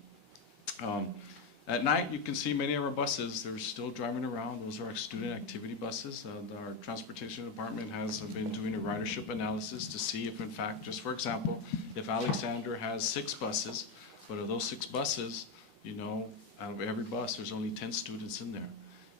At night, you can see many of our buses, they're still driving around. Those are our student activity buses. Our transportation department has been doing a ridership analysis to see if, in fact, just for example, if Alexander has 6 buses, But of those 6 buses, you know, out of every bus, there's only 10 students in there.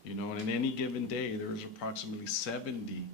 You know, and in any given day, there's approximately 70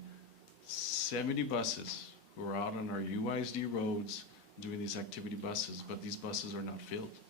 buses who are out on our UISD roads doing these activity buses, but these buses are not filled.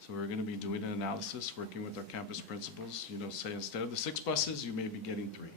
So we're gonna be doing an analysis, working with our campus principals, you know, say instead of the 6 buses, you may be getting 3,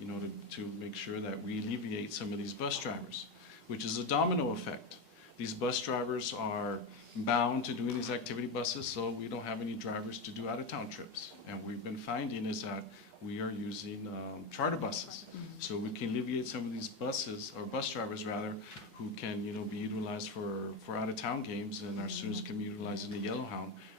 you know, to make sure that we alleviate some of these bus drivers, which is a domino effect. These bus drivers are bound to doing these activity buses, so we don't have any drivers to do out-of-town trips. And we've been finding is that we are using charter buses. So we can alleviate some of these buses, or bus drivers rather, who can, you know, be utilized for out-of-town games, and our students can be utilized in the Yellowhound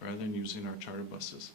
rather than using our charter buses.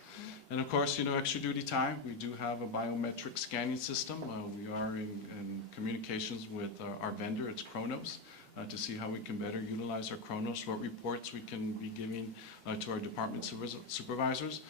And of course, you know, extra duty time, we do have a biometric scanning system. We are in communications with our vendor, it's Kronos, to see how we can better utilize our Kronos, what reports we can be giving to our department supervisors.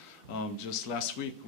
Just last week,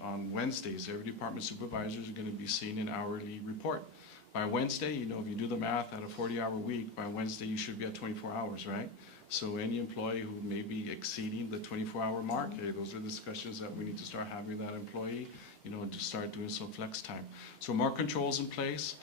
on Wednesdays, every department supervisor is going to be seeing an hourly report. By Wednesday, you know, if you do the math at a 40-hour week, by Wednesday you should be at 24 hours, right? So any employee who may be exceeding the 24-hour mark, those are discussions that we need to start having with that employee, you know, to start doing some flex time. So more controls in place,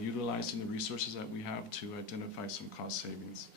utilizing the resources that we have to identify some cost savings.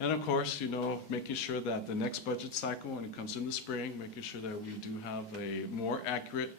And of course, you know, making sure that the next budget cycle, when it comes in the spring, making sure that we do have a more accurate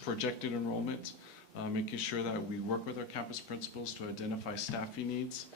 projected enrollment, making sure that we work with our campus principals to identify staffing needs,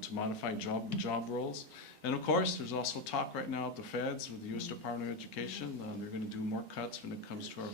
to modify job roles. And of course, there's also talk right now at the feds with the U.S. Department of Education. They're going to do more cuts when it comes to our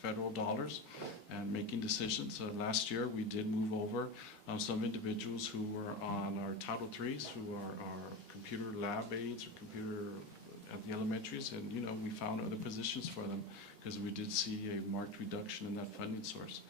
federal dollars and making decisions. Last year, we did move over some individuals who were on our Title IIIs, who are our computer lab aides or computer at the elementaries, and you know, we found other positions for them because we did see a marked reduction in that funding source.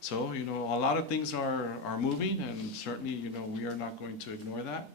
So, you know, a lot of things are moving, and certainly, you know, we are not going to ignore that.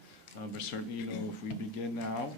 But certainly, you know, if we begin now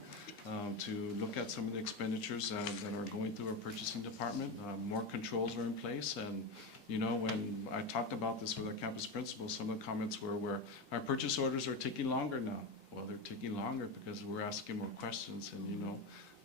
to look at some of the expenditures that are going through our purchasing department, more controls are in place. And, you know, when I talked about this with our campus principals, some of the comments were where our purchase orders are taking longer now. Well, they're taking longer because we're asking more questions, and, you know,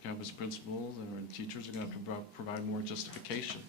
campus principals and our teachers are going to have to provide more justification.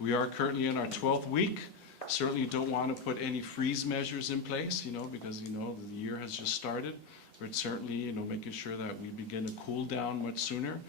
We are currently in our 12th week. Certainly don't want to put any freeze measures in place, you know, because, you know, the year has just started. But certainly, you know, making sure that we begin to cool down much sooner,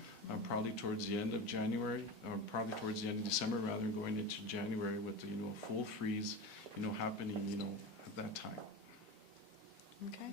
probably towards the end of January, or probably towards the end of December, rather than going into January with the, you know, full freeze, you know, happening, you know, at that time. Okay.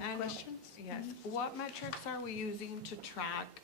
And Questions? yes, what metrics are we using to track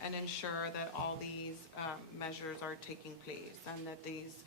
and ensure that all these measures are taking place and that these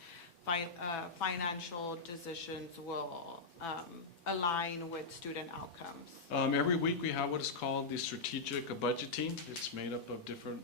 financial decisions will align with student outcomes? Every week we have what is called the strategic budgeting. It's made up of different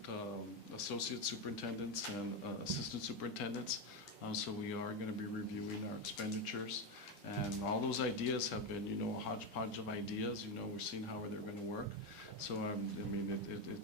associate superintendents and assistant superintendents. So we are going to be reviewing our expenditures. And all those ideas have been, you know, a hodgepodge of ideas. You know, we're seeing how they're going to work. So, I mean,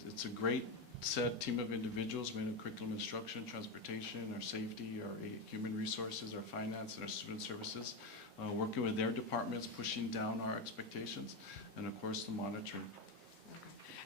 it's a great set team of individuals made of curriculum instruction, transportation, our safety, our human resources, our finance, and our student services, working with their departments, pushing down our expectations, and of course the monitoring.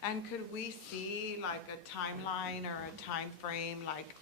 And could we see like a timeline or a time frame, like,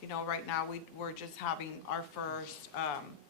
you know, right now we're just having our first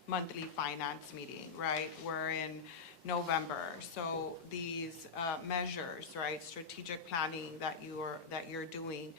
monthly finance meeting, right? We're in November. So these measures, right, strategic planning that you're doing,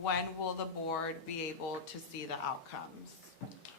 when will the board be able to see the outcomes?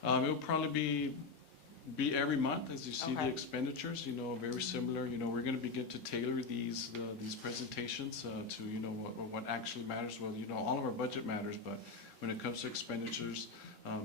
It will probably be every month as you see the Okay. expenditures, you know, very similar. You know, we're going to begin to tailor these presentations to, you know, what actually matters. Well, you know, all of our budget matters, but when it comes to expenditures,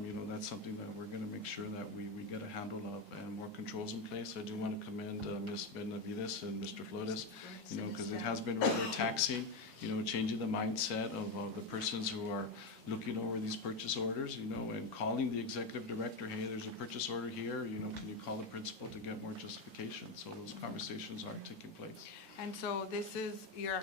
you know, that's something that we're going to make sure that we get a handle of and more controls in place. I do want to commend Ms. Benavides and Mr. Flores, you know, because it has been rather taxing, you know, changing the mindset of the persons who are looking over these purchase orders, you know, and calling the executive director, hey, there's a purchase order here, you know, can you call the principal to get more justification? So those conversations are taking place. And so this is your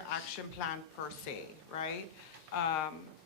action plan per se, right?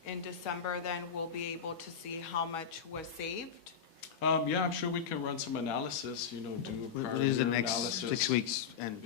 In December, then we'll be able to see how much was saved? Yeah, I'm sure we can run some analysis, you know, do a prior What is the year next analysis. 6 weeks and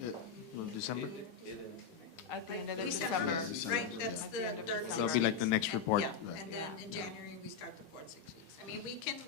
Yeah. December? At the end of December, December. right, that's At the the end of third. December. So it'll be like the next report. Yeah, Right. and then in January, we start the fourth 6 weeks. I mean, we can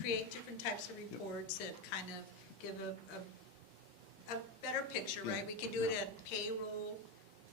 create different types of reports that kind of give a better picture, Yeah. right? We can do it at payroll,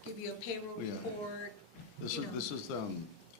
give you a payroll Yeah. report. This you is, know. this is,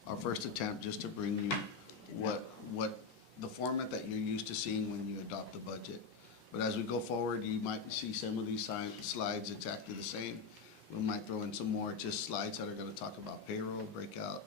our first attempt just to bring you what, the format that you're used to seeing when you adopt the budget. But as we go forward, you might see some of these slides exactly the same. We might throw in some more just slides that are gonna talk about payroll, break out,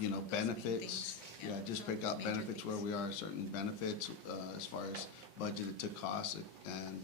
you know, Those main benefits. things, Yeah, yeah, just some break out major benefits where things. we are, certain benefits, as far as budgeted to cost and,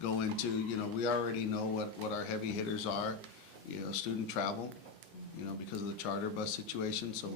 go into, you know, we already know what our heavy hitters are, you know, student travel, you know, because of the charter bus situation, so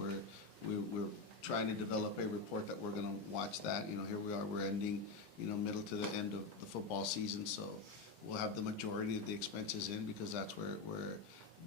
we're trying to develop a report that we're gonna watch that, you know, here we are, we're ending, you know, middle to the end of the football season, so we'll have the majority of the expenses in, because that's where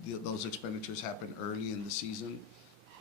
those expenditures happen early in the season.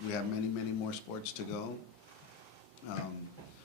We have many, many more sports to go.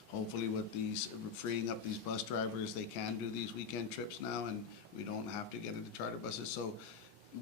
Hopefully with these, freeing up these bus drivers, they can do these weekend trips now, and we don't have to get into charter buses. So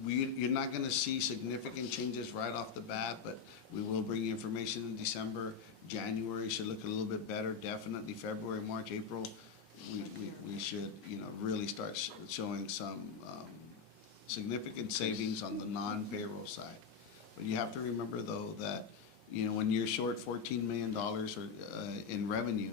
you're not gonna see significant changes right off the bat, but we will bring you information in December. January should look a little bit better, definitely February, March, April. We should, you know, really start showing some significant savings on the non-payroll side. But you have to remember, though, that, you know, when you're short $14 million or in revenue,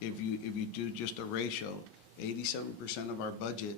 if you do just a ratio, 87% of our budget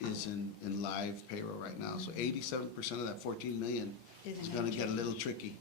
is in live payroll right now. So 87% of that 14 million is gonna get a little tricky,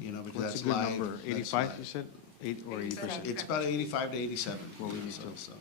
you know, because What's that's a good live. number? that's 85, live. you said? 8 or 80%? It's about 85 to 87. What we need So, to- so,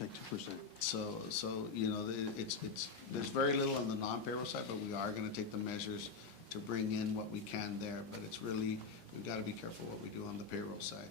Like 2%. so, you know, there's very little on the non-payroll side, but we are gonna take the measures to bring in what we can there, but it's really, we've gotta be careful what we do on the payroll side.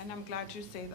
And I'm glad you said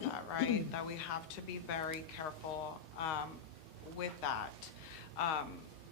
that, right? That we have to be very careful with that.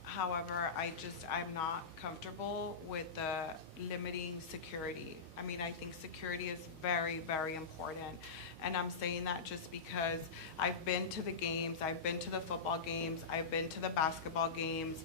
However, I'm not comfortable with the limiting security. I mean, I think security is very, very important. And I'm saying that just because I've been to the games, I've been to the football games, I've been to the basketball games.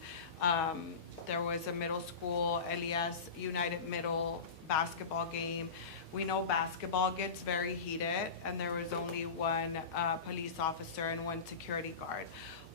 There was a middle school, Elias United Middle basketball game. We know basketball gets very heated, and there was only one police officer and one security guard.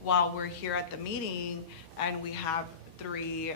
While we're here at the meeting, and we have 3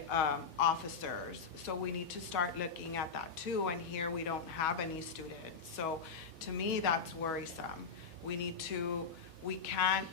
officers. So we need to start looking at that too, and here we don't have any students. So to me, that's worrisome. We can't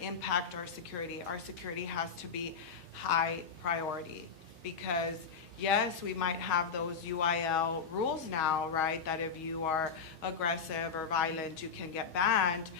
impact our security. Our security has to be high priority, because yes, we might have those UIL rules now, right? That if you are aggressive or violent, you can get banned,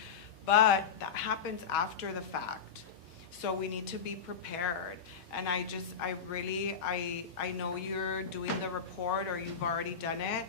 but that happens after the fact. So we need to be prepared. And I know you're doing the report, or you've already done it,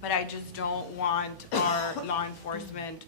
but I just don't want our law enforcement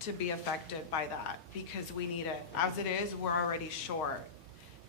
to be affected by that, because we need it. As it is, we're already short.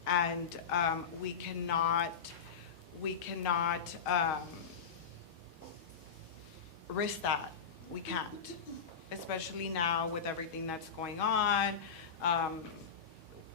And we cannot risk that. We can't, especially now with everything that's going on.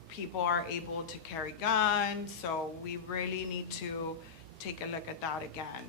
People are able to carry guns, so we really need to take a look at that again.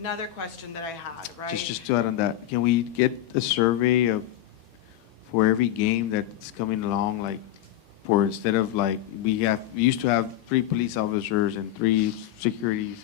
Another question that I had, right? Just to add on that, can we get a survey of, for every game that's coming along, like, for instead of like, we used to have 3 police officers and 3 securities,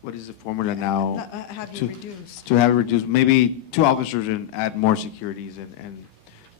what is the formula now? Have you to- reduced? To have it reduced, maybe 2 officers and add more securities and,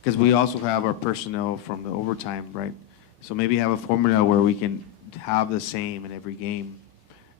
because we also have our personnel from the overtime, right? So maybe have a formula where we can have the same in every game.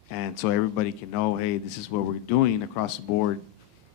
And so everybody can know, hey, this is what we're doing across the board,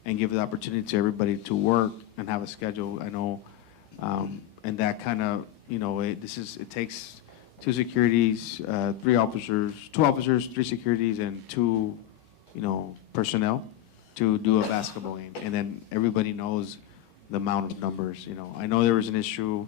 and give the opportunity to everybody to work and have a schedule. I know, and that kind of, you know, it takes 2 securities, 3 officers, 2 officers, 3 securities, and 2, you know, personnel to do a basketball game. And then everybody knows the amount of numbers, you know. I know there was an issue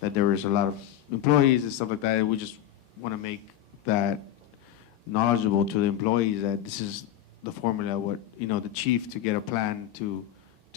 that there was a lot of employees and stuff like that. We just want to make that knowledgeable to the employees that this is the formula, what, you know, the chief to get a plan to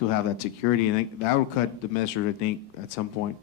have that security. And that will cut the measures, I think, at some point.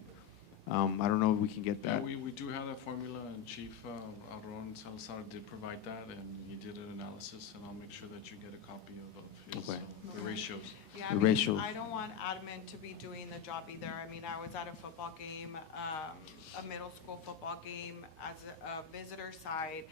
I don't know if we can get Yeah, that. we do have that formula, and Chief Alron Salazar did provide that, and he did an analysis, and I'll make sure that you get a copy of his, Okay. the ratios. Yeah, The I mean, ratios. I don't want admin to be doing the job either. I mean, I was at a football game, a middle school football game as a visitor side,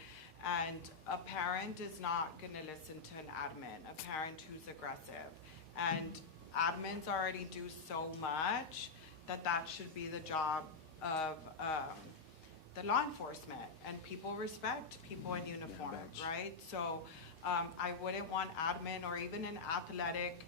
and a parent is not gonna listen to an admin, a parent who's aggressive. And admins already do so much that that should be the job of, the law enforcement, and people respect people in uniform, right? So, I wouldn't want admin or even an athletic,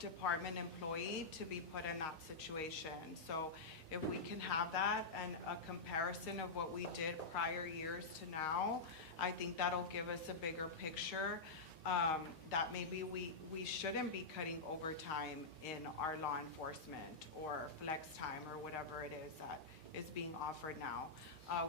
department employee to be put in that situation. So if we can have that and a comparison of what we did prior years to now, I think that'll give us a bigger picture, that maybe we shouldn't be cutting overtime in our law enforcement or flex time or whatever it is that is being offered now.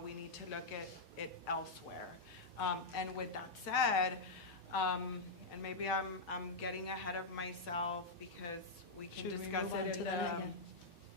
We need to look at it elsewhere. And with that said, and maybe I'm getting ahead of myself because we can Should we discuss move on it to in the the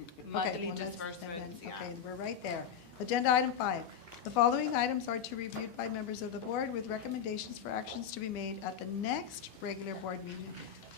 Okay, monthly well, let's- and disbursements, then- yeah. Okay, we're right there. Agenda item 5. The following items are to be reviewed by members of the board with recommendations for actions to be made at the next regular board meeting.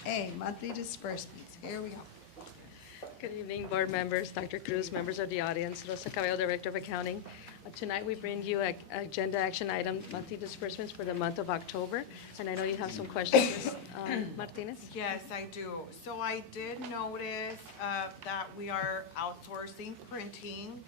A, monthly disbursements. Here we go. Good evening, board members, Dr. Cruz, members of the audience, Rosa Cabello, Director of Accounting. Tonight, we bring you agenda action item, monthly disbursements for the month of October. And I know you have some questions, Ms. Martinez? Yes, I do. So I did notice that we are outsourcing printing.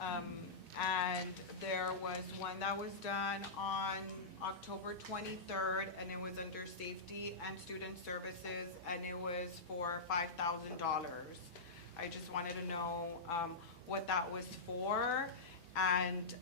And there was one that was done on October 23rd, and it was under Safety and Student Services, and it was for $5,000. I just wanted to know what that was for, and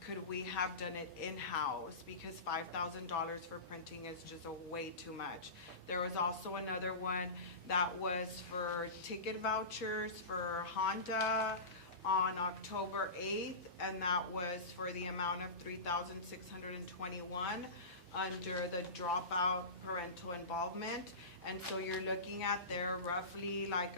could we have done it in-house? Because $5,000 for printing is just a way too much. There was also another one that was for ticket vouchers for Honda on October 8th, and that was for the amount of $3,621 under the dropout parental involvement. And so you're looking at there roughly like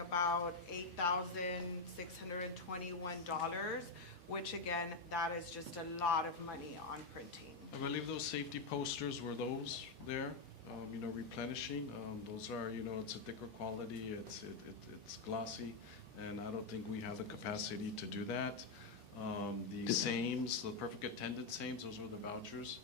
about $8,621, which again, that is just a lot of money on printing. I believe those safety posters were those there, replenishing. Those are, it's a thicker quality, it's glossy, and I don't think we have the capacity to do that. The SAMES, the perfect attendance SAMES, those are the vouchers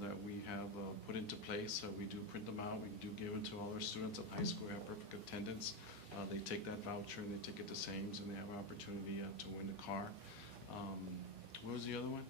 that we have put into place. We do print them out, we do give them to all our students at high school who have perfect attendance. They take that voucher and they take it to SAMES, and they have an opportunity to win a car. What was the other one?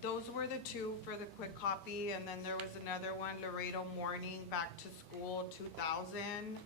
Those were the two for the quick copy, and then there was another one, Laredo Morning Back to School 2000,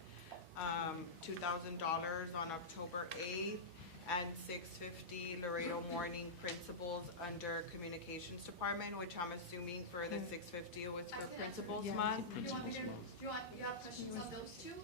$2,000 on October 8th, and $650 Laredo Morning Principals under Communications Department, which I'm assuming for the $650 was for Principals Yeah. Month. Do you want me to, you have questions on those two?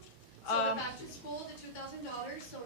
So the Um, back to school, the $2,000, so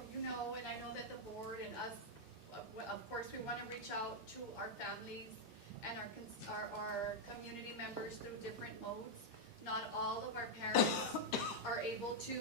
and I know that the board and us, of course, we want to reach out to our families and our community members through different modes. Not all of our parents are able to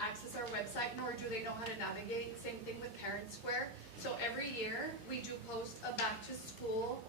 access our website, nor do they know how to navigate. Same thing with Parent Square. So every year, we do post a back to school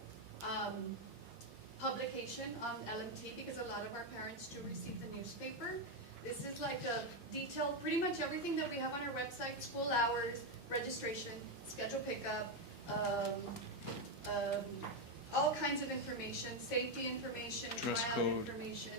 publication on LMT, because a lot of our parents do receive the newspaper. This is like a detailed, pretty much everything that we have on our website: school hours, registration, schedule pickup, all kinds of information, safety information, Dress child code. information.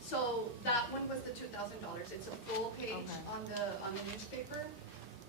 So that one was the $2,000. It's a full page Okay. on the newspaper.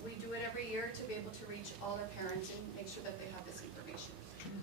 We do it every year to be able to reach all our parents and make sure that they have this information.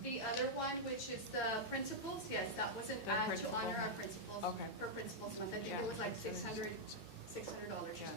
The other one, which is the principals, yes, that was an The ad to principal. honor our principals. Okay. For Principals Month. I think Yeah. it was like $600 or something like that.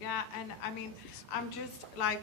Yeah, and I mean, I'm just like,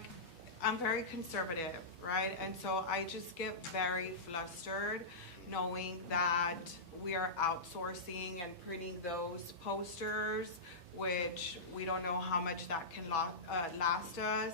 I'm very conservative, right? And so I just get very flustered knowing that we are outsourcing and printing those posters, which we don't know how much that can last us.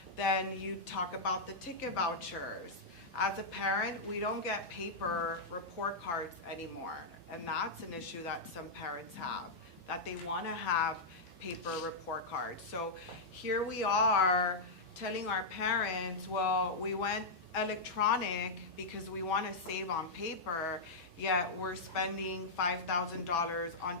Then you talk about the ticket vouchers. As a parent, we don't get paper report cards anymore. And that's an issue that some parents have, that they want to have paper report cards. So here we are telling our parents, well, we went electronic because we want to save on paper, yet we're spending $5,000 on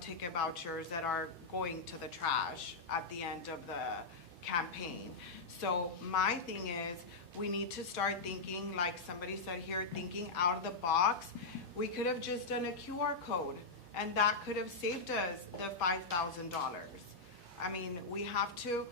ticket vouchers that are going to the trash at the end of the campaign. So my thing is, we need to start thinking, like somebody said here, thinking out of the box. We could have just done a QR code, and that could have saved us the $5,000. I mean, we have to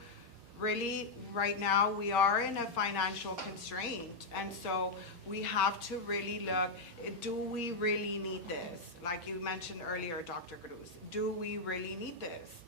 really, right now, we are in a financial constraint, and so we have to really look, do we really need this? Like you mentioned earlier, Dr. Cruz, do we really need this?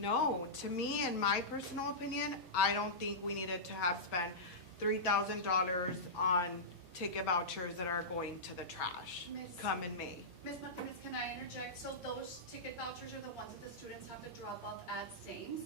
No, to me, in my personal opinion, I don't think we needed to have spent $3,000 on ticket vouchers that are going to the trash come in May. Ms. Martinez, can I interject? So those ticket vouchers are the ones that the students have to drop off at Sames.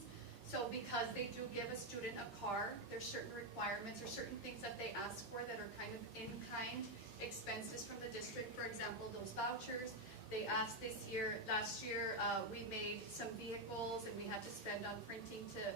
So because they do give a student a car, there's certain requirements or certain things that they ask for that are kind of in-kind expenses from the district. For example, those vouchers. They asked last year, we made some vehicles and we had to spend on printing to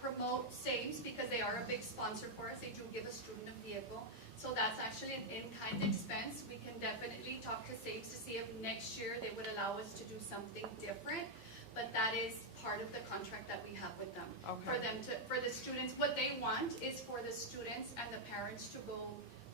promote Sames because they are a big sponsor for us. They do give a student a vehicle. So that's actually an in-kind expense. We can definitely talk to Sames to see if next year they would allow us to do something different. But that is part of the contract that we have with them. Okay. For the students, what they want is for the students and the parents to go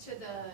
to the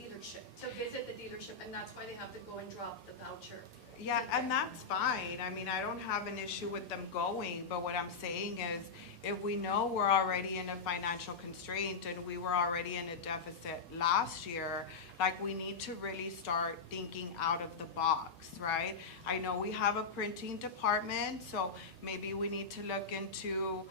dealership, to visit the dealership, and that's why they have to go and drop the voucher. Yeah, and that's fine. I mean, I don't have an issue with them going, but what I'm saying is, if we know we're already in a financial constraint and we were already in a deficit last year, like, we need to really start thinking out of the box, right? I know we have a printing department, so maybe we need to look into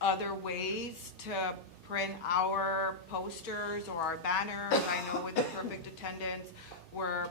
other ways to print our posters or our banners. I know with the Perfect Attendance, we're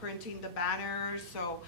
printing the banners, so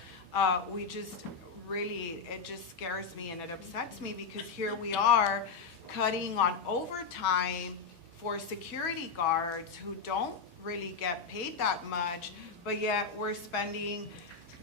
we just really, it just scares me and it upsets me because here we are cutting on overtime for security guards who don't really get paid that much, but yet we're spending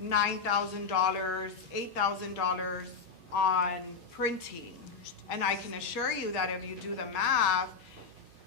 $9,000, $8,000 on printing. And I can assure you that if you do the math,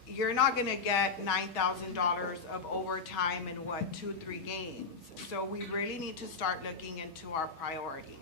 you're not gonna get $9,000 of overtime in what, 2-3 games. So we really need to start looking into our priorities.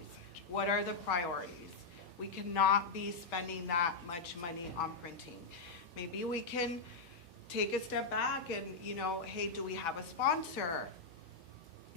What are the priorities? We cannot be spending that much money on printing. Maybe we can take a step back and, hey, do we have a sponsor?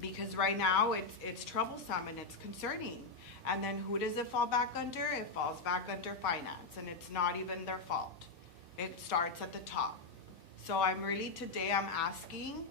Because right now it's troublesome and it's concerning. And then who does it fall back under? It falls back under finance, and it's not even their fault. It starts at the top. So today I'm asking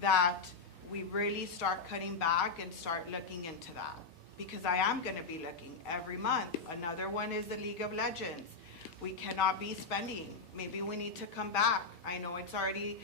that we really start cutting back and start looking into that. Because I am gonna be looking every month. Another one is the League of Legends. We cannot be spending. Maybe we need to come back. I know it's already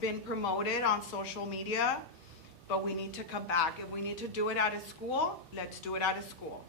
been promoted on social media, but we need to come back. If we need to do it out of school, let's do it out of school.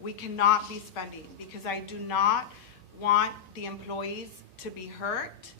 We cannot be spending because I do not want the employees to be hurt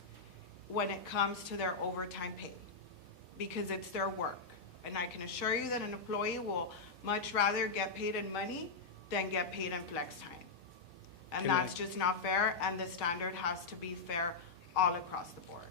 when it comes to their overtime pay because it's their work. And I can assure you that an employee will much rather get paid in money than get paid in flex time. And that's just not fair, and the standard has to be fair all across the board.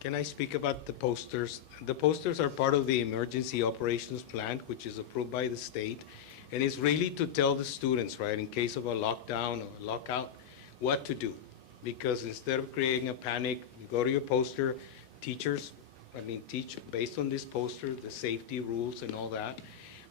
Can I speak about the posters? The posters are part of the emergency operations plan, which is approved by the state. And it's really to tell the students, right, in case of a lockdown or a lockout, what to do. Because instead of creating a panic, you go to your poster, teach based on this poster, the safety rules and all that.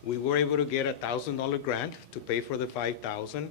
We were able to get a $1,000 grant to pay for the $5,000.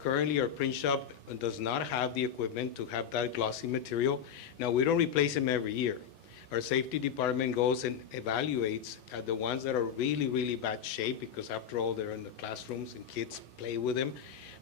Currently, our print shop does not have the equipment to have that glossy material. Now, we don't replace them every year. Our safety department goes and evaluates the ones that are really, really bad shape because after all, they're in the classrooms and kids play with them.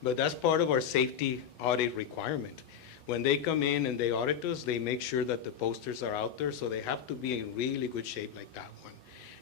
But that's part of our safety audit requirement. When they come in and they audit us, they make sure that the posters are out there, so they have to be in really good shape like that one.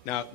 Now,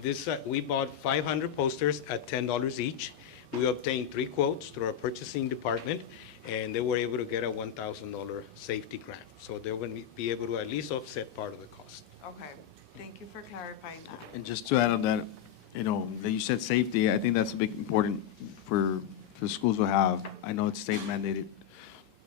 we bought 500 posters at $10 each. We obtained 3 quotes through our purchasing department, and they were able to get a $1,000 safety grant. So they're going to be able to at least offset part of the cost. Okay, thank you for clarifying that. And just to add on that, that you said safety, I think that's a big important for the schools to have. I know it's state mandated.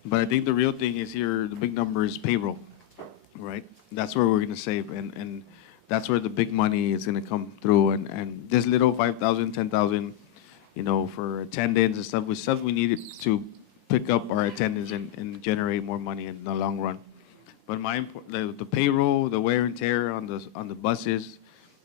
But I think the real thing is here, the big number is payroll, right? That's where we're gonna save, and that's where the big money is gonna come through, and this little 5,000, 10,000, you know, for attendance and stuff, was stuff we needed to pick up our attendance and generate more money in the long run. But the payroll, the wear and tear on the buses,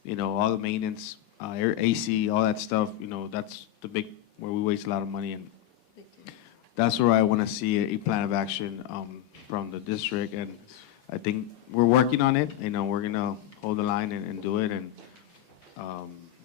you know, all the maintenance, air, AC, all that stuff, you know, that's the big, where we waste a lot of money, and that's where I want to see a plan of action from the district, and I think we're working on it. You know, we're gonna hold the line and do it, and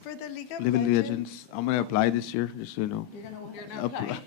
For the League of Living Legends. Legends, I'm gonna apply this year, just so you know. You're gonna what? You're gonna apply.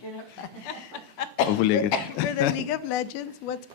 Hopefully I get For the League of Legends, what's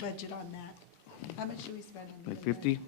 budget on that? How much do we spend on? like League of 50.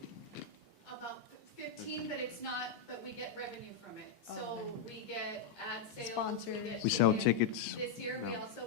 About 15, but it's not, but we get revenue from it. So we get ad sales. Sponsors. We sell tickets. This year, we No. also,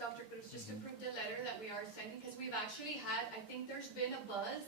Dr. Cruz just approved a letter that we are sending, because we've actually had, I think there's been a buzz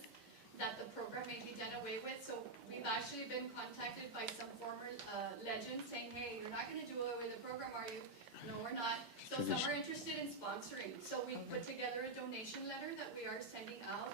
that the program may be done away with, so we've actually been contacted by some former legends saying, hey, you're not gonna do away with the program, are you? No, we're not. So some are interested in sponsoring. So we put together a donation letter that we are sending out,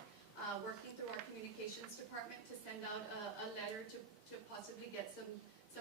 working through our communications department to send out a letter to possibly get some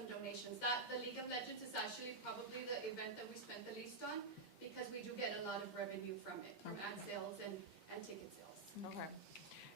donations. The League of Legends is actually probably the event that we spent the least on, because we do get a lot of revenue from it, from ad sales and ticket sales. Okay.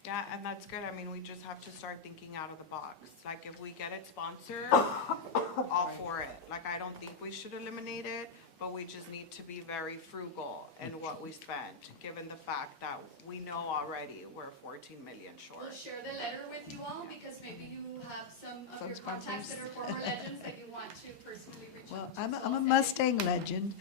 Yeah, and that's good. I mean, we just have to start thinking out of the box. Like, if we get it sponsored, all for it. Like, I don't think we should eliminate it, but we just need to be very frugal in what we spend, given the fact that we know already we're 14 million We'll short. share the letter with you all, because maybe you have some of Some your contacts that sponsors. are former legends that you want to personally reach Well, out to. I'm So a I'll send it. Mustang legend,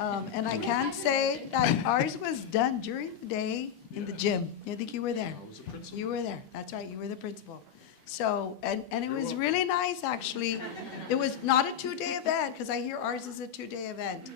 and I can say that ours was done during the day in the gym. I think you were there. I was a principal. You were there, that's right, you were the principal. So, and it was really nice, actually. It was not a 2-day event, because I hear ours is a 2-day event.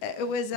It was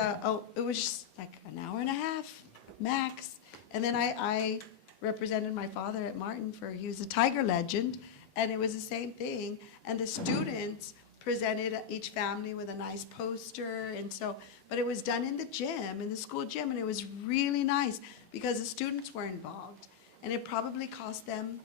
like an hour and a half, max. And then I represented my father at Martin he was a Tiger legend, and it was the same thing. And the students presented each family with a nice poster, and so, but it was done in the gym, in the school gym, and it was really nice, because the students were involved. And it probably cost them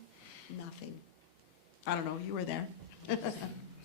nothing. I don't know, you were there.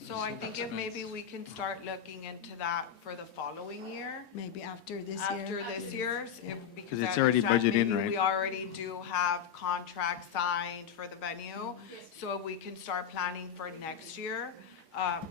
So I think if maybe we can start looking into that for the following year. Maybe after this year. After this year's, because 'Cause it's I already understand budgeted in, maybe right? We already do have contracts signed for the venue, so we can start planning for next year,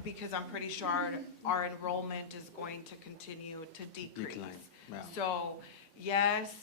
because I'm pretty sure our enrollment is going to continue to decrease. Decline, yeah. So, yes,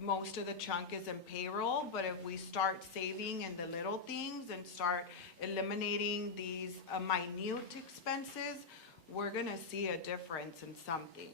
most of the chunk is in payroll, but if we start saving in the little things and start eliminating these minute expenses, we're gonna see a difference in something.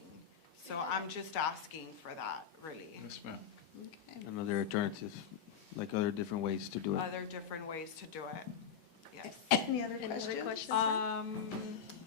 So I'm just asking for that, really. Yes, ma'am. Another alternative, like other different ways to do it. Other different ways to do it, yes. Any other Any other questions? questions?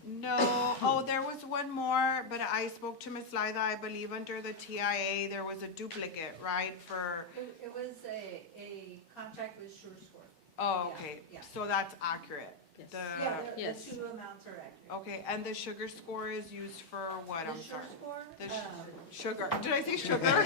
No, oh, there was one more, but I spoke to Ms. Lyda, I believe under the TIA, there was a duplicate, right, for, It was a contract with SureScore. oh, Yeah, okay, yeah. so that's accurate. Yes. The- Yeah, the Yes. two amounts are accurate. Okay, and the sugar score is used for what, The I'm sorry? SureScore, The sugar, did I say sugar?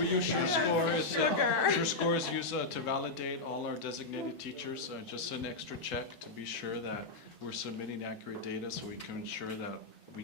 We use SureScore. Sugar. SureScore is used to validate all our designated teachers, just an extra check to be sure that we're submitting accurate data, so we can ensure that we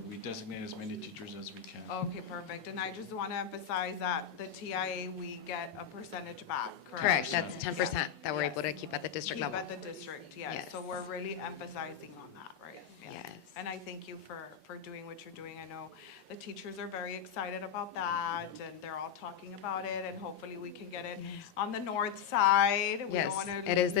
designate as many teachers as we can. Okay, perfect, and I just want to emphasize that the TIA, we get a percentage back, correct? Correct, that's 10% that we're able to keep at the district level. Keep at the district, yes, Yes. so we're really emphasizing on that, right? Yeah. Yes. And I thank you for doing what you're doing. I know the teachers are very excited about that, and they're all talking about it, and hopefully we can get it on the north side. We don't Yes, wanna it is the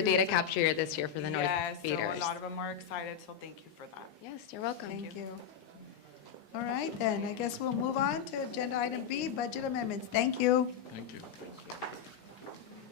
data lose it. capture year this year for the North Yes, so feeders. a lot of them are excited, so thank you for that. Yes, you're welcome. Thank you. All right, then, I guess we'll move on to agenda item B, budget amendments. Thank you. Thank you.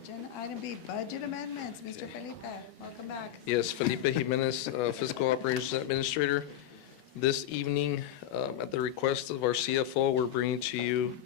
Agenda item B, budget amendments. Mr. Felipe, welcome back. Yes, Felipe Jimenez, Fiscal Operations Administrator. This evening, at the request of our CFO, we're bringing to you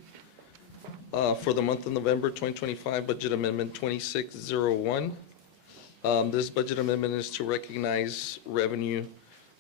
for the month of November 2025, Budget Amendment 2601. This budget amendment is to recognize revenue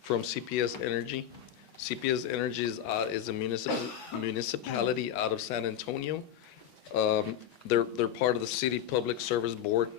from CPS Energy. CPS Energy is a municipality out of San Antonio. They're part of the City Public Service Board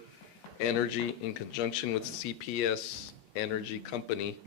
Energy in conjunction with CPS Energy Company.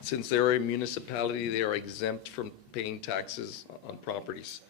Since they're a municipality, they are exempt from paying taxes on properties.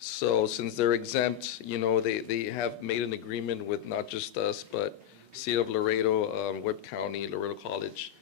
So since they're exempt, they have made an agreement with not just us, but City of Laredo, Webb County, Laredo College,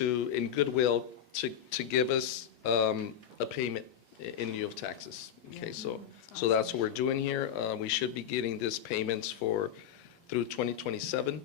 in goodwill, to give us a payment in lieu of taxes. Okay, so that's what we're doing here. We should be getting these payments through 2027.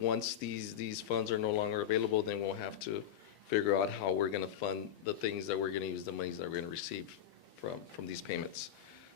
Once these funds are no longer available, then we'll have to figure out how we're going to fund the things that we're going to use the monies that we're going to receive from these payments.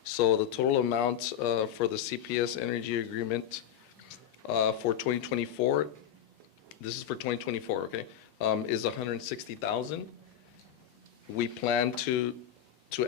So the total amount for the CPS Energy Agreement for 2024, this is for 2024, okay, is $160,000. We plan to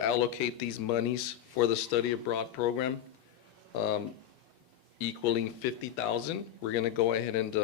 allocate these monies for the study abroad program, equaling $50,000. We're going to go ahead and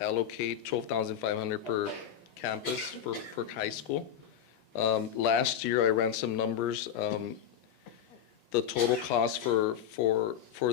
allocate $12,500 per campus per high school. Last year, I ran some numbers. The total cost for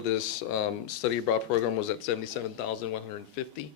this study abroad program was at $77,150.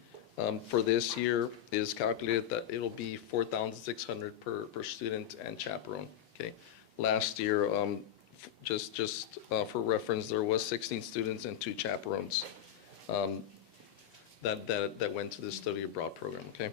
For this year is calculated that it'll be $4,600 per student and chaperone. Okay. Last year, just for reference, there was 16 students and 2 chaperones that went to this study abroad program. Okay.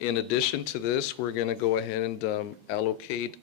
In addition to this, we're going to go ahead and allocate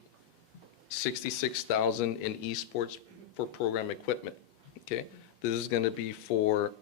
$66,000 in esports for program equipment. Okay, this is going to be for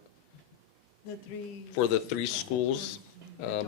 the 3 schools.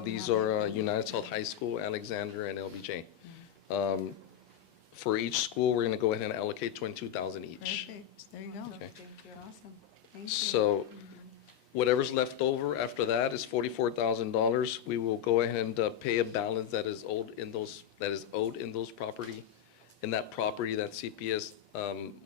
These are United South High School, Alexander, and LBJ. For each school, we're going to go ahead and allocate $22,000 each. Perfect. There you go. Okay. Awesome. Thank you. So whatever's left over after that is $44,000. We will go ahead and pay a balance that is owed in those property. In that property that CPS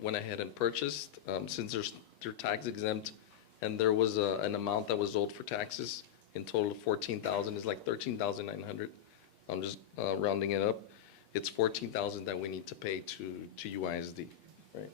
went ahead and purchased, since they're tax exempt, and there was an amount that was owed for taxes, in total of $14,000, is like $13,900. I'm just rounding it up. It's $14,000 that we need to pay to UISD, right?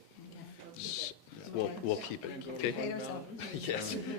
We'll keep it, okay? Paid ourselves.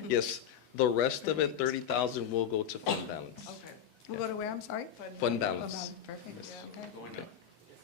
Yes. The rest of it, $30,000, will go to fund balance. Okay. We'll go to where, I'm sorry? Fund balance. Perfect. Okay.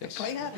Yes. Going up,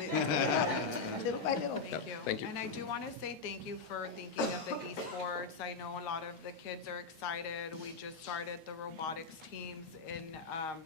little by little. Thank you. Thank you. And I do want to say thank you for thinking of the esports. I know a lot of the kids are excited. We just started the robotics teams in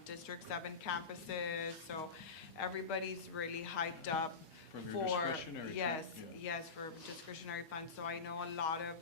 District 7 campuses, so everybody's really hyped up For your discretionary yes, fund, yes, for discretionary funds. So I know a lot of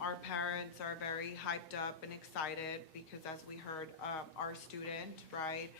our parents are very hyped up and excited because, as we heard, our student, right?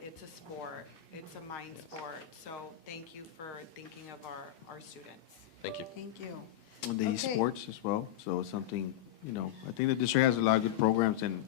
It's a sport. It's a mind sport. So thank you for thinking of our students. Thank you. Thank you. On the Okay. esports as well, so it's something, I think the district has a lot of good programs, and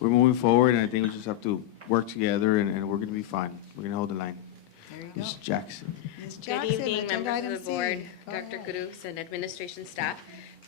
we're moving forward, and I think we just have to work together, and we're gonna be fine. We're gonna hold the line. There you go. Ms. Jackson. Ms. Good Jackson, evening, agenda members item of the C. board, Go Dr. ahead. Cruz, and administration staff.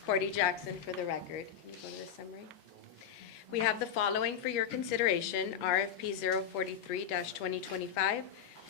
Cordy Jackson for the record. Can you go to the summary? We have the following for your consideration: RFP 043-2025,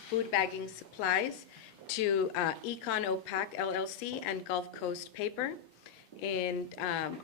food bagging supplies to Econ OPAC LLC and Gulf Coast Paper. And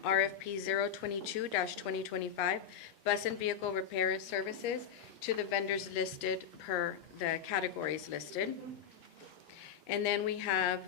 RFP 022-2025, bus and vehicle repair services to the vendors listed per the categories listed. And then we have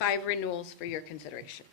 5 renewals for your consideration.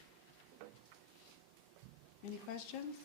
Any questions?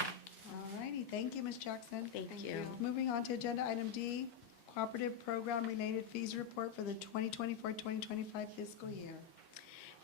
All righty, thank you, Ms. Jackson. Thank you. Moving on to agenda item D, cooperative program related fees report for the 2024-2025 fiscal year.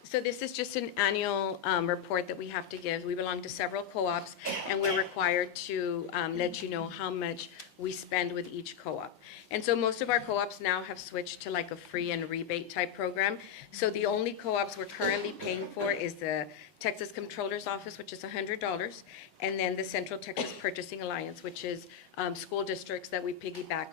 So this is just an annual report that we have to give. We belong to several co-ops, and we're required to let you know how much we spend with each co-op. And so most of our co-ops now have switched to like a free and rebate type program. So the only co-ops we're currently paying for is the Texas Comptroller's Office, which is $100, and then the Central Texas Purchasing Alliance, which is school districts that we piggyback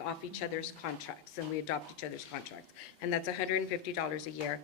off each other's contracts, and we adopt each other's contracts. And that's $150 a year.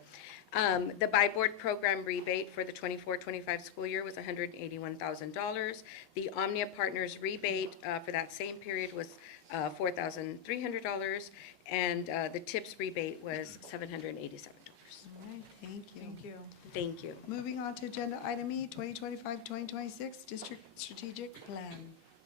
The buy board program rebate for the 24-25 school year was $181,000. The Omnia Partners rebate for that same period was $4,300, and the tips rebate was $787. All right, thank you. Thank you. Thank you. Moving on to agenda item E, 2025-2026 District Strategic Plan.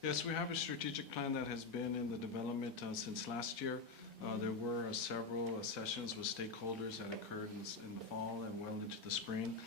Yes, we have a strategic plan that has been in the development since last year. There were several sessions with stakeholders that occurred in the fall and well into the spring.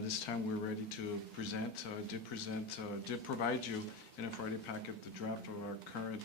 This time we're ready to present, did provide you in a Friday packet the draft of our current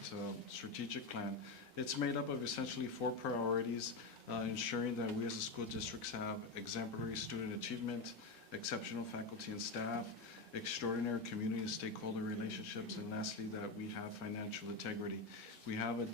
strategic plan. It's made up of essentially 4 priorities, ensuring that we as the school districts have exemplary student achievement, exceptional faculty and staff, extraordinary community and stakeholder relationships, and lastly, that we have financial integrity. We have a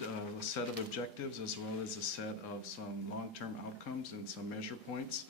set of objectives as well as a set of some long-term outcomes and some measure points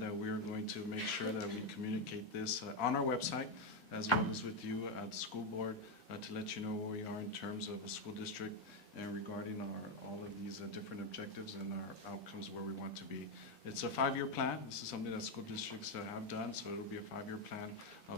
that we're going to make sure that we communicate this on our website as well as with you at the school board to let you know where we are in terms of a school district and regarding all of these different objectives and our outcomes where we want to be. It's a 5-year plan. This is something that school districts have done, so it'll be a 5-year plan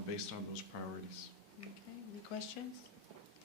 based on those priorities. Okay, any questions?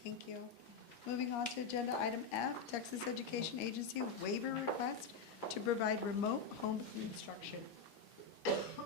Thank you. Moving on to agenda item F, Texas Education Agency waiver request to provide remote home instruction.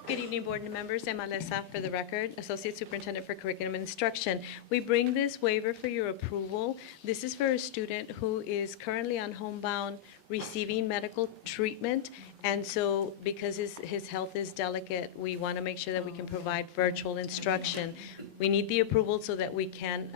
Good evening, board members. Emma Leza, for the record, Associate Superintendent for Curriculum and Instruction. We bring this waiver for your approval. This is for a student who is currently on homebound receiving medical treatment, and so because his health is delicate, we want to make sure that we can provide virtual instruction. We need the approval so that we can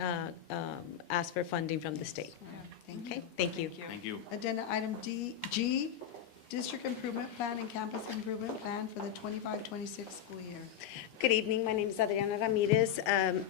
ask for funding from the state. Thank you. Okay, thank you. Thank you. Agenda item G, District Improvement Plan and Campus Improvement Plan for the 25-26 school year. Good evening. My name is Adriana Ramirez,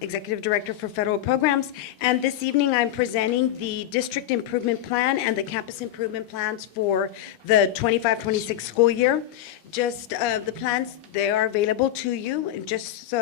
Executive Director for Federal Programs. And this evening, I'm presenting the District Improvement Plan and the Campus Improvement Plans for the 25-26 school year. Just the plans, they are available to you. And just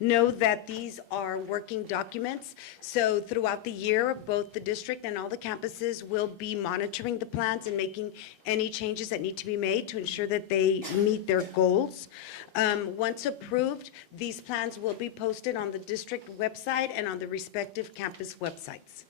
know that these are working documents. So throughout the year, both the district and all the campuses will be monitoring the plans and making any changes that need to be made to ensure that they meet their goals. Once approved, these plans will be posted on the district website and on the respective campus websites.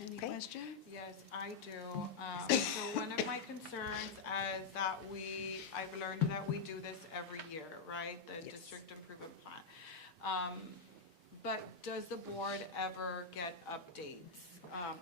Any Okay. questions? Yes, I do. So one of my concerns is that I've learned that we do this every year, right? The Yes. district improvement plan. But does the board ever get updates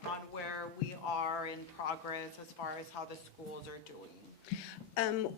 on where we are in progress as far as how the schools are doing?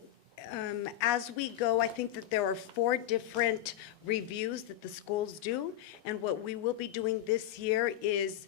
As we go, I think that there are 4 different reviews that the schools do. And what we will be doing this year is,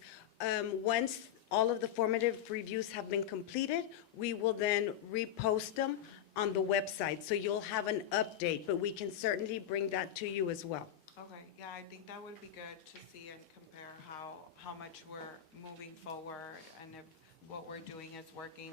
once all of the formative reviews have been completed, we will then repost them on the website. So you'll have an update, but we can certainly bring that to you as well. Okay, yeah, I think that would be good to see and compare how much we're moving forward and if what we're doing is working.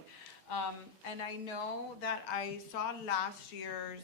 And I know that I saw last year's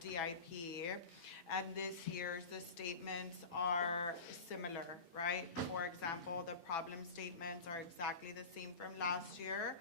DIP, and this year's, the statements are similar, right? For example, the problem statements are exactly the same from last year.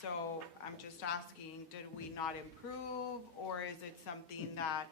So I'm just asking, did we not improve, or is it something that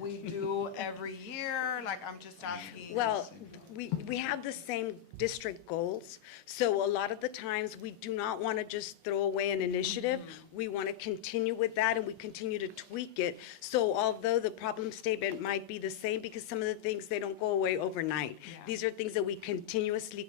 we do every year? Like, I'm just asking. Well, we have the same district goals, so a lot of the times, we do not want to just throw away an initiative. We want to continue with that, and we continue to tweak it. So although the problem statement might be the same, because some of the things, they don't go away overnight. Yeah. These are things that we continuously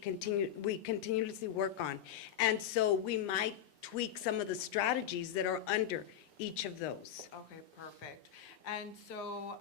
work on. And so we might tweak some of the strategies that are under each of those. Okay, perfect. And so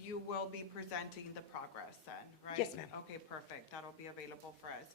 you will be presenting the progress then, right? Yes, ma'am. Okay, perfect. That'll be available for us.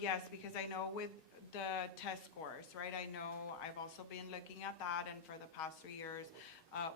Yes, because I know with the test scores, right? I know I've also been looking at that, and for the past 3 years,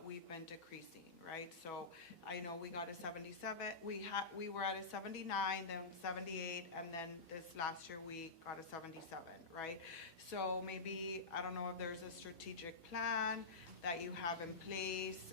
we've been decreasing, right? So I know we got a 77. We were at a 79, then 78, and then this last year we got a 77, right? So maybe, I don't know if there's a strategic plan that you have in place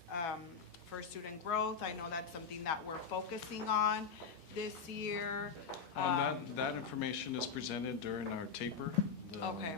for student growth. I know that's something that we're focusing on this year. That information is presented during our taper. Okay.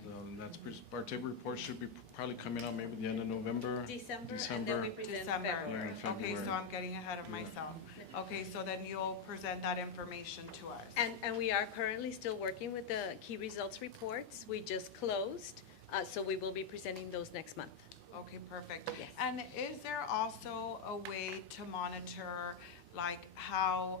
Our taper report should be probably coming out maybe the end of November. December, and then we present December. February. Yeah, in Okay, so February. I'm getting ahead of myself. Okay, so then you'll present that information to us. And we are currently still working with the key results reports. We just closed, so we will be presenting those next month. Okay, perfect. Yes. And is there also a way to monitor, like, how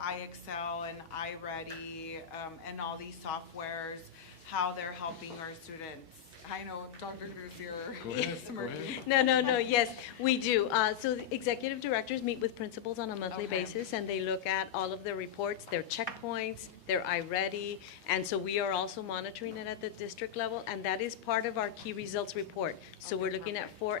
iExcel and iReady, and all these softwares, how they're helping our students? I know Dr. Cruz here. Go ahead, is go smirking. ahead. No, yes, we do. So the executive directors meet with principals on a monthly Okay. basis, and they look at all of their reports, their checkpoints, their iReady, and so we are also monitoring it at the district level, and that is part of our key results report. So we're looking at 4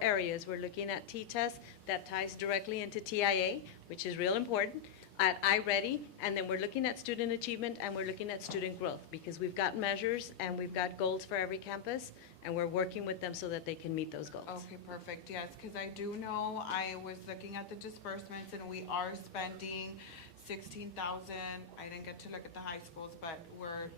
areas. We're looking at T-test, that ties directly into TIA, which is real important, at iReady, and then we're looking at student achievement, and we're looking at student growth, because we've got measures and we've got goals for every campus, and we're working with them so that they can meet those goals. Okay, perfect, yes, because I do know, I was looking at the disbursements, and we are spending 16,000, I didn't get to look at the high schools, but we're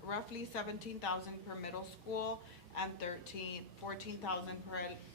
roughly 17,000 per middle school, and 14,000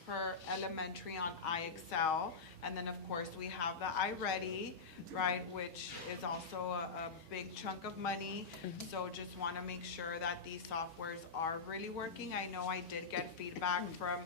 per elementary on iExcel. And then, of course, we have the iReady, right, which is also a big chunk of money. So just want to make sure that these softwares are really working. I know I did get feedback from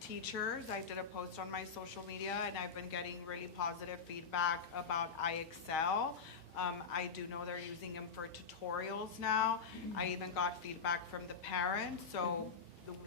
teachers. I did a post on my social media, and I've been getting really positive feedback about iExcel. I do know they're using them for tutorials now. I even got feedback from the parents, so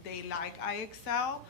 they like iExcel.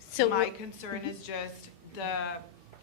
So My we're- concern is just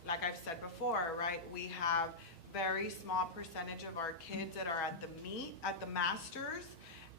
like I've said before, right? We have very small percentage of our kids that are at the masters,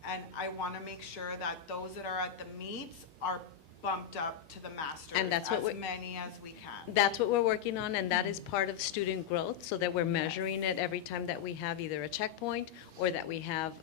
and I want to make sure that those that are at the meets are bumped up to the masters, And that's what as many as we can. That's what we're working on, and that is part of student growth, so that we're measuring it every time that we have either a checkpoint or that we have,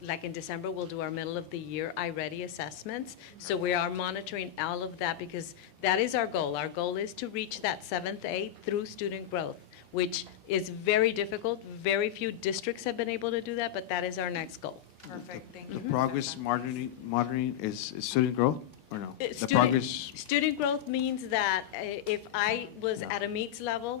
like in December, we'll do our middle of the year iReady assessments. So we are monitoring all of that because that is our goal. Our goal is to reach that 7th, 8th through student growth, which is very difficult. Very few districts have been able to do that, but that is our next goal. Perfect, thank The you. progress monitoring is student growth, or no? The Student- progress, Student growth means that if I was Yeah. at a meets level,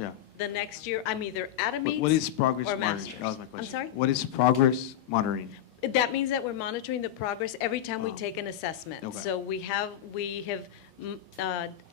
Yeah. the next year, I'm either at a meets what is progress or monitoring? masters. That was my question. I'm sorry? What is progress monitoring? That means that we're monitoring the progress every time we Oh. take an assessment. Okay. So we have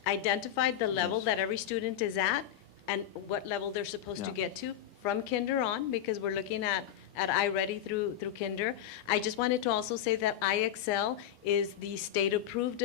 identified the level Yes. that every student is at and what level they're supposed to Yeah. get to from kinder on, because we're looking at iReady through kinder. I just wanted to also say that iExcel is the state-approved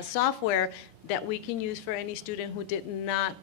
software that we can use for any student who did not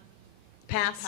pass.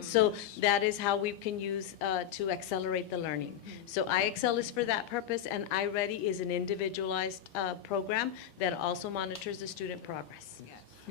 So that is how we can use to accelerate the learning. So iExcel is for that purpose, and iReady is an individualized program that also monitors the student progress.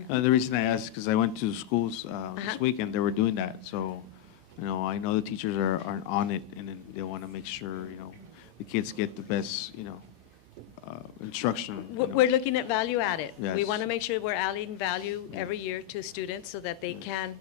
The reason I asked is because I went to schools Uh-huh. this week and they were doing that. So, I know the teachers are on it, and then they want to make sure, the kids get the best, instruction. We're looking at value added. We Yes. want to make sure we're adding value every year to students so that they can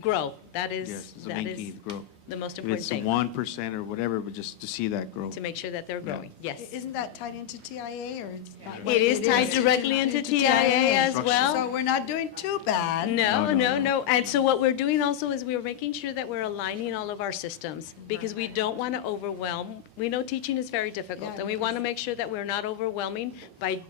grow. That Yes, is, it's the main key, grow. the most If important it's thing, 1% or whatever, but just to see that growth. to make sure that they're Yeah. growing. Yes. Isn't that tied into TIA or it's not? It is tied directly into TIA as well. So we're not doing too bad. No. And so what we're doing also is we're making sure that we're aligning all of our systems because we don't want to overwhelm. We know teaching is very difficult, Yeah, and we want to make sure that we're not overwhelming by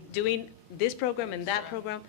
doing this program and that program.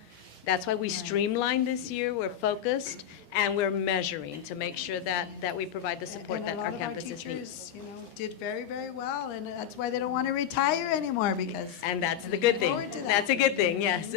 That's why we streamlined this year, we're focused, and we're measuring to make sure that we provide the support that our campuses And a lot of our need. teachers, did very, very well, and that's why they don't want to retire anymore because. And that's the good thing. Forward to that. That's a good thing, yes.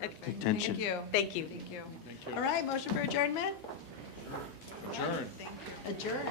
Attention. Thank you. Thank you. Thank you. All right, motion for adjournment? Adjourn. Adjourn.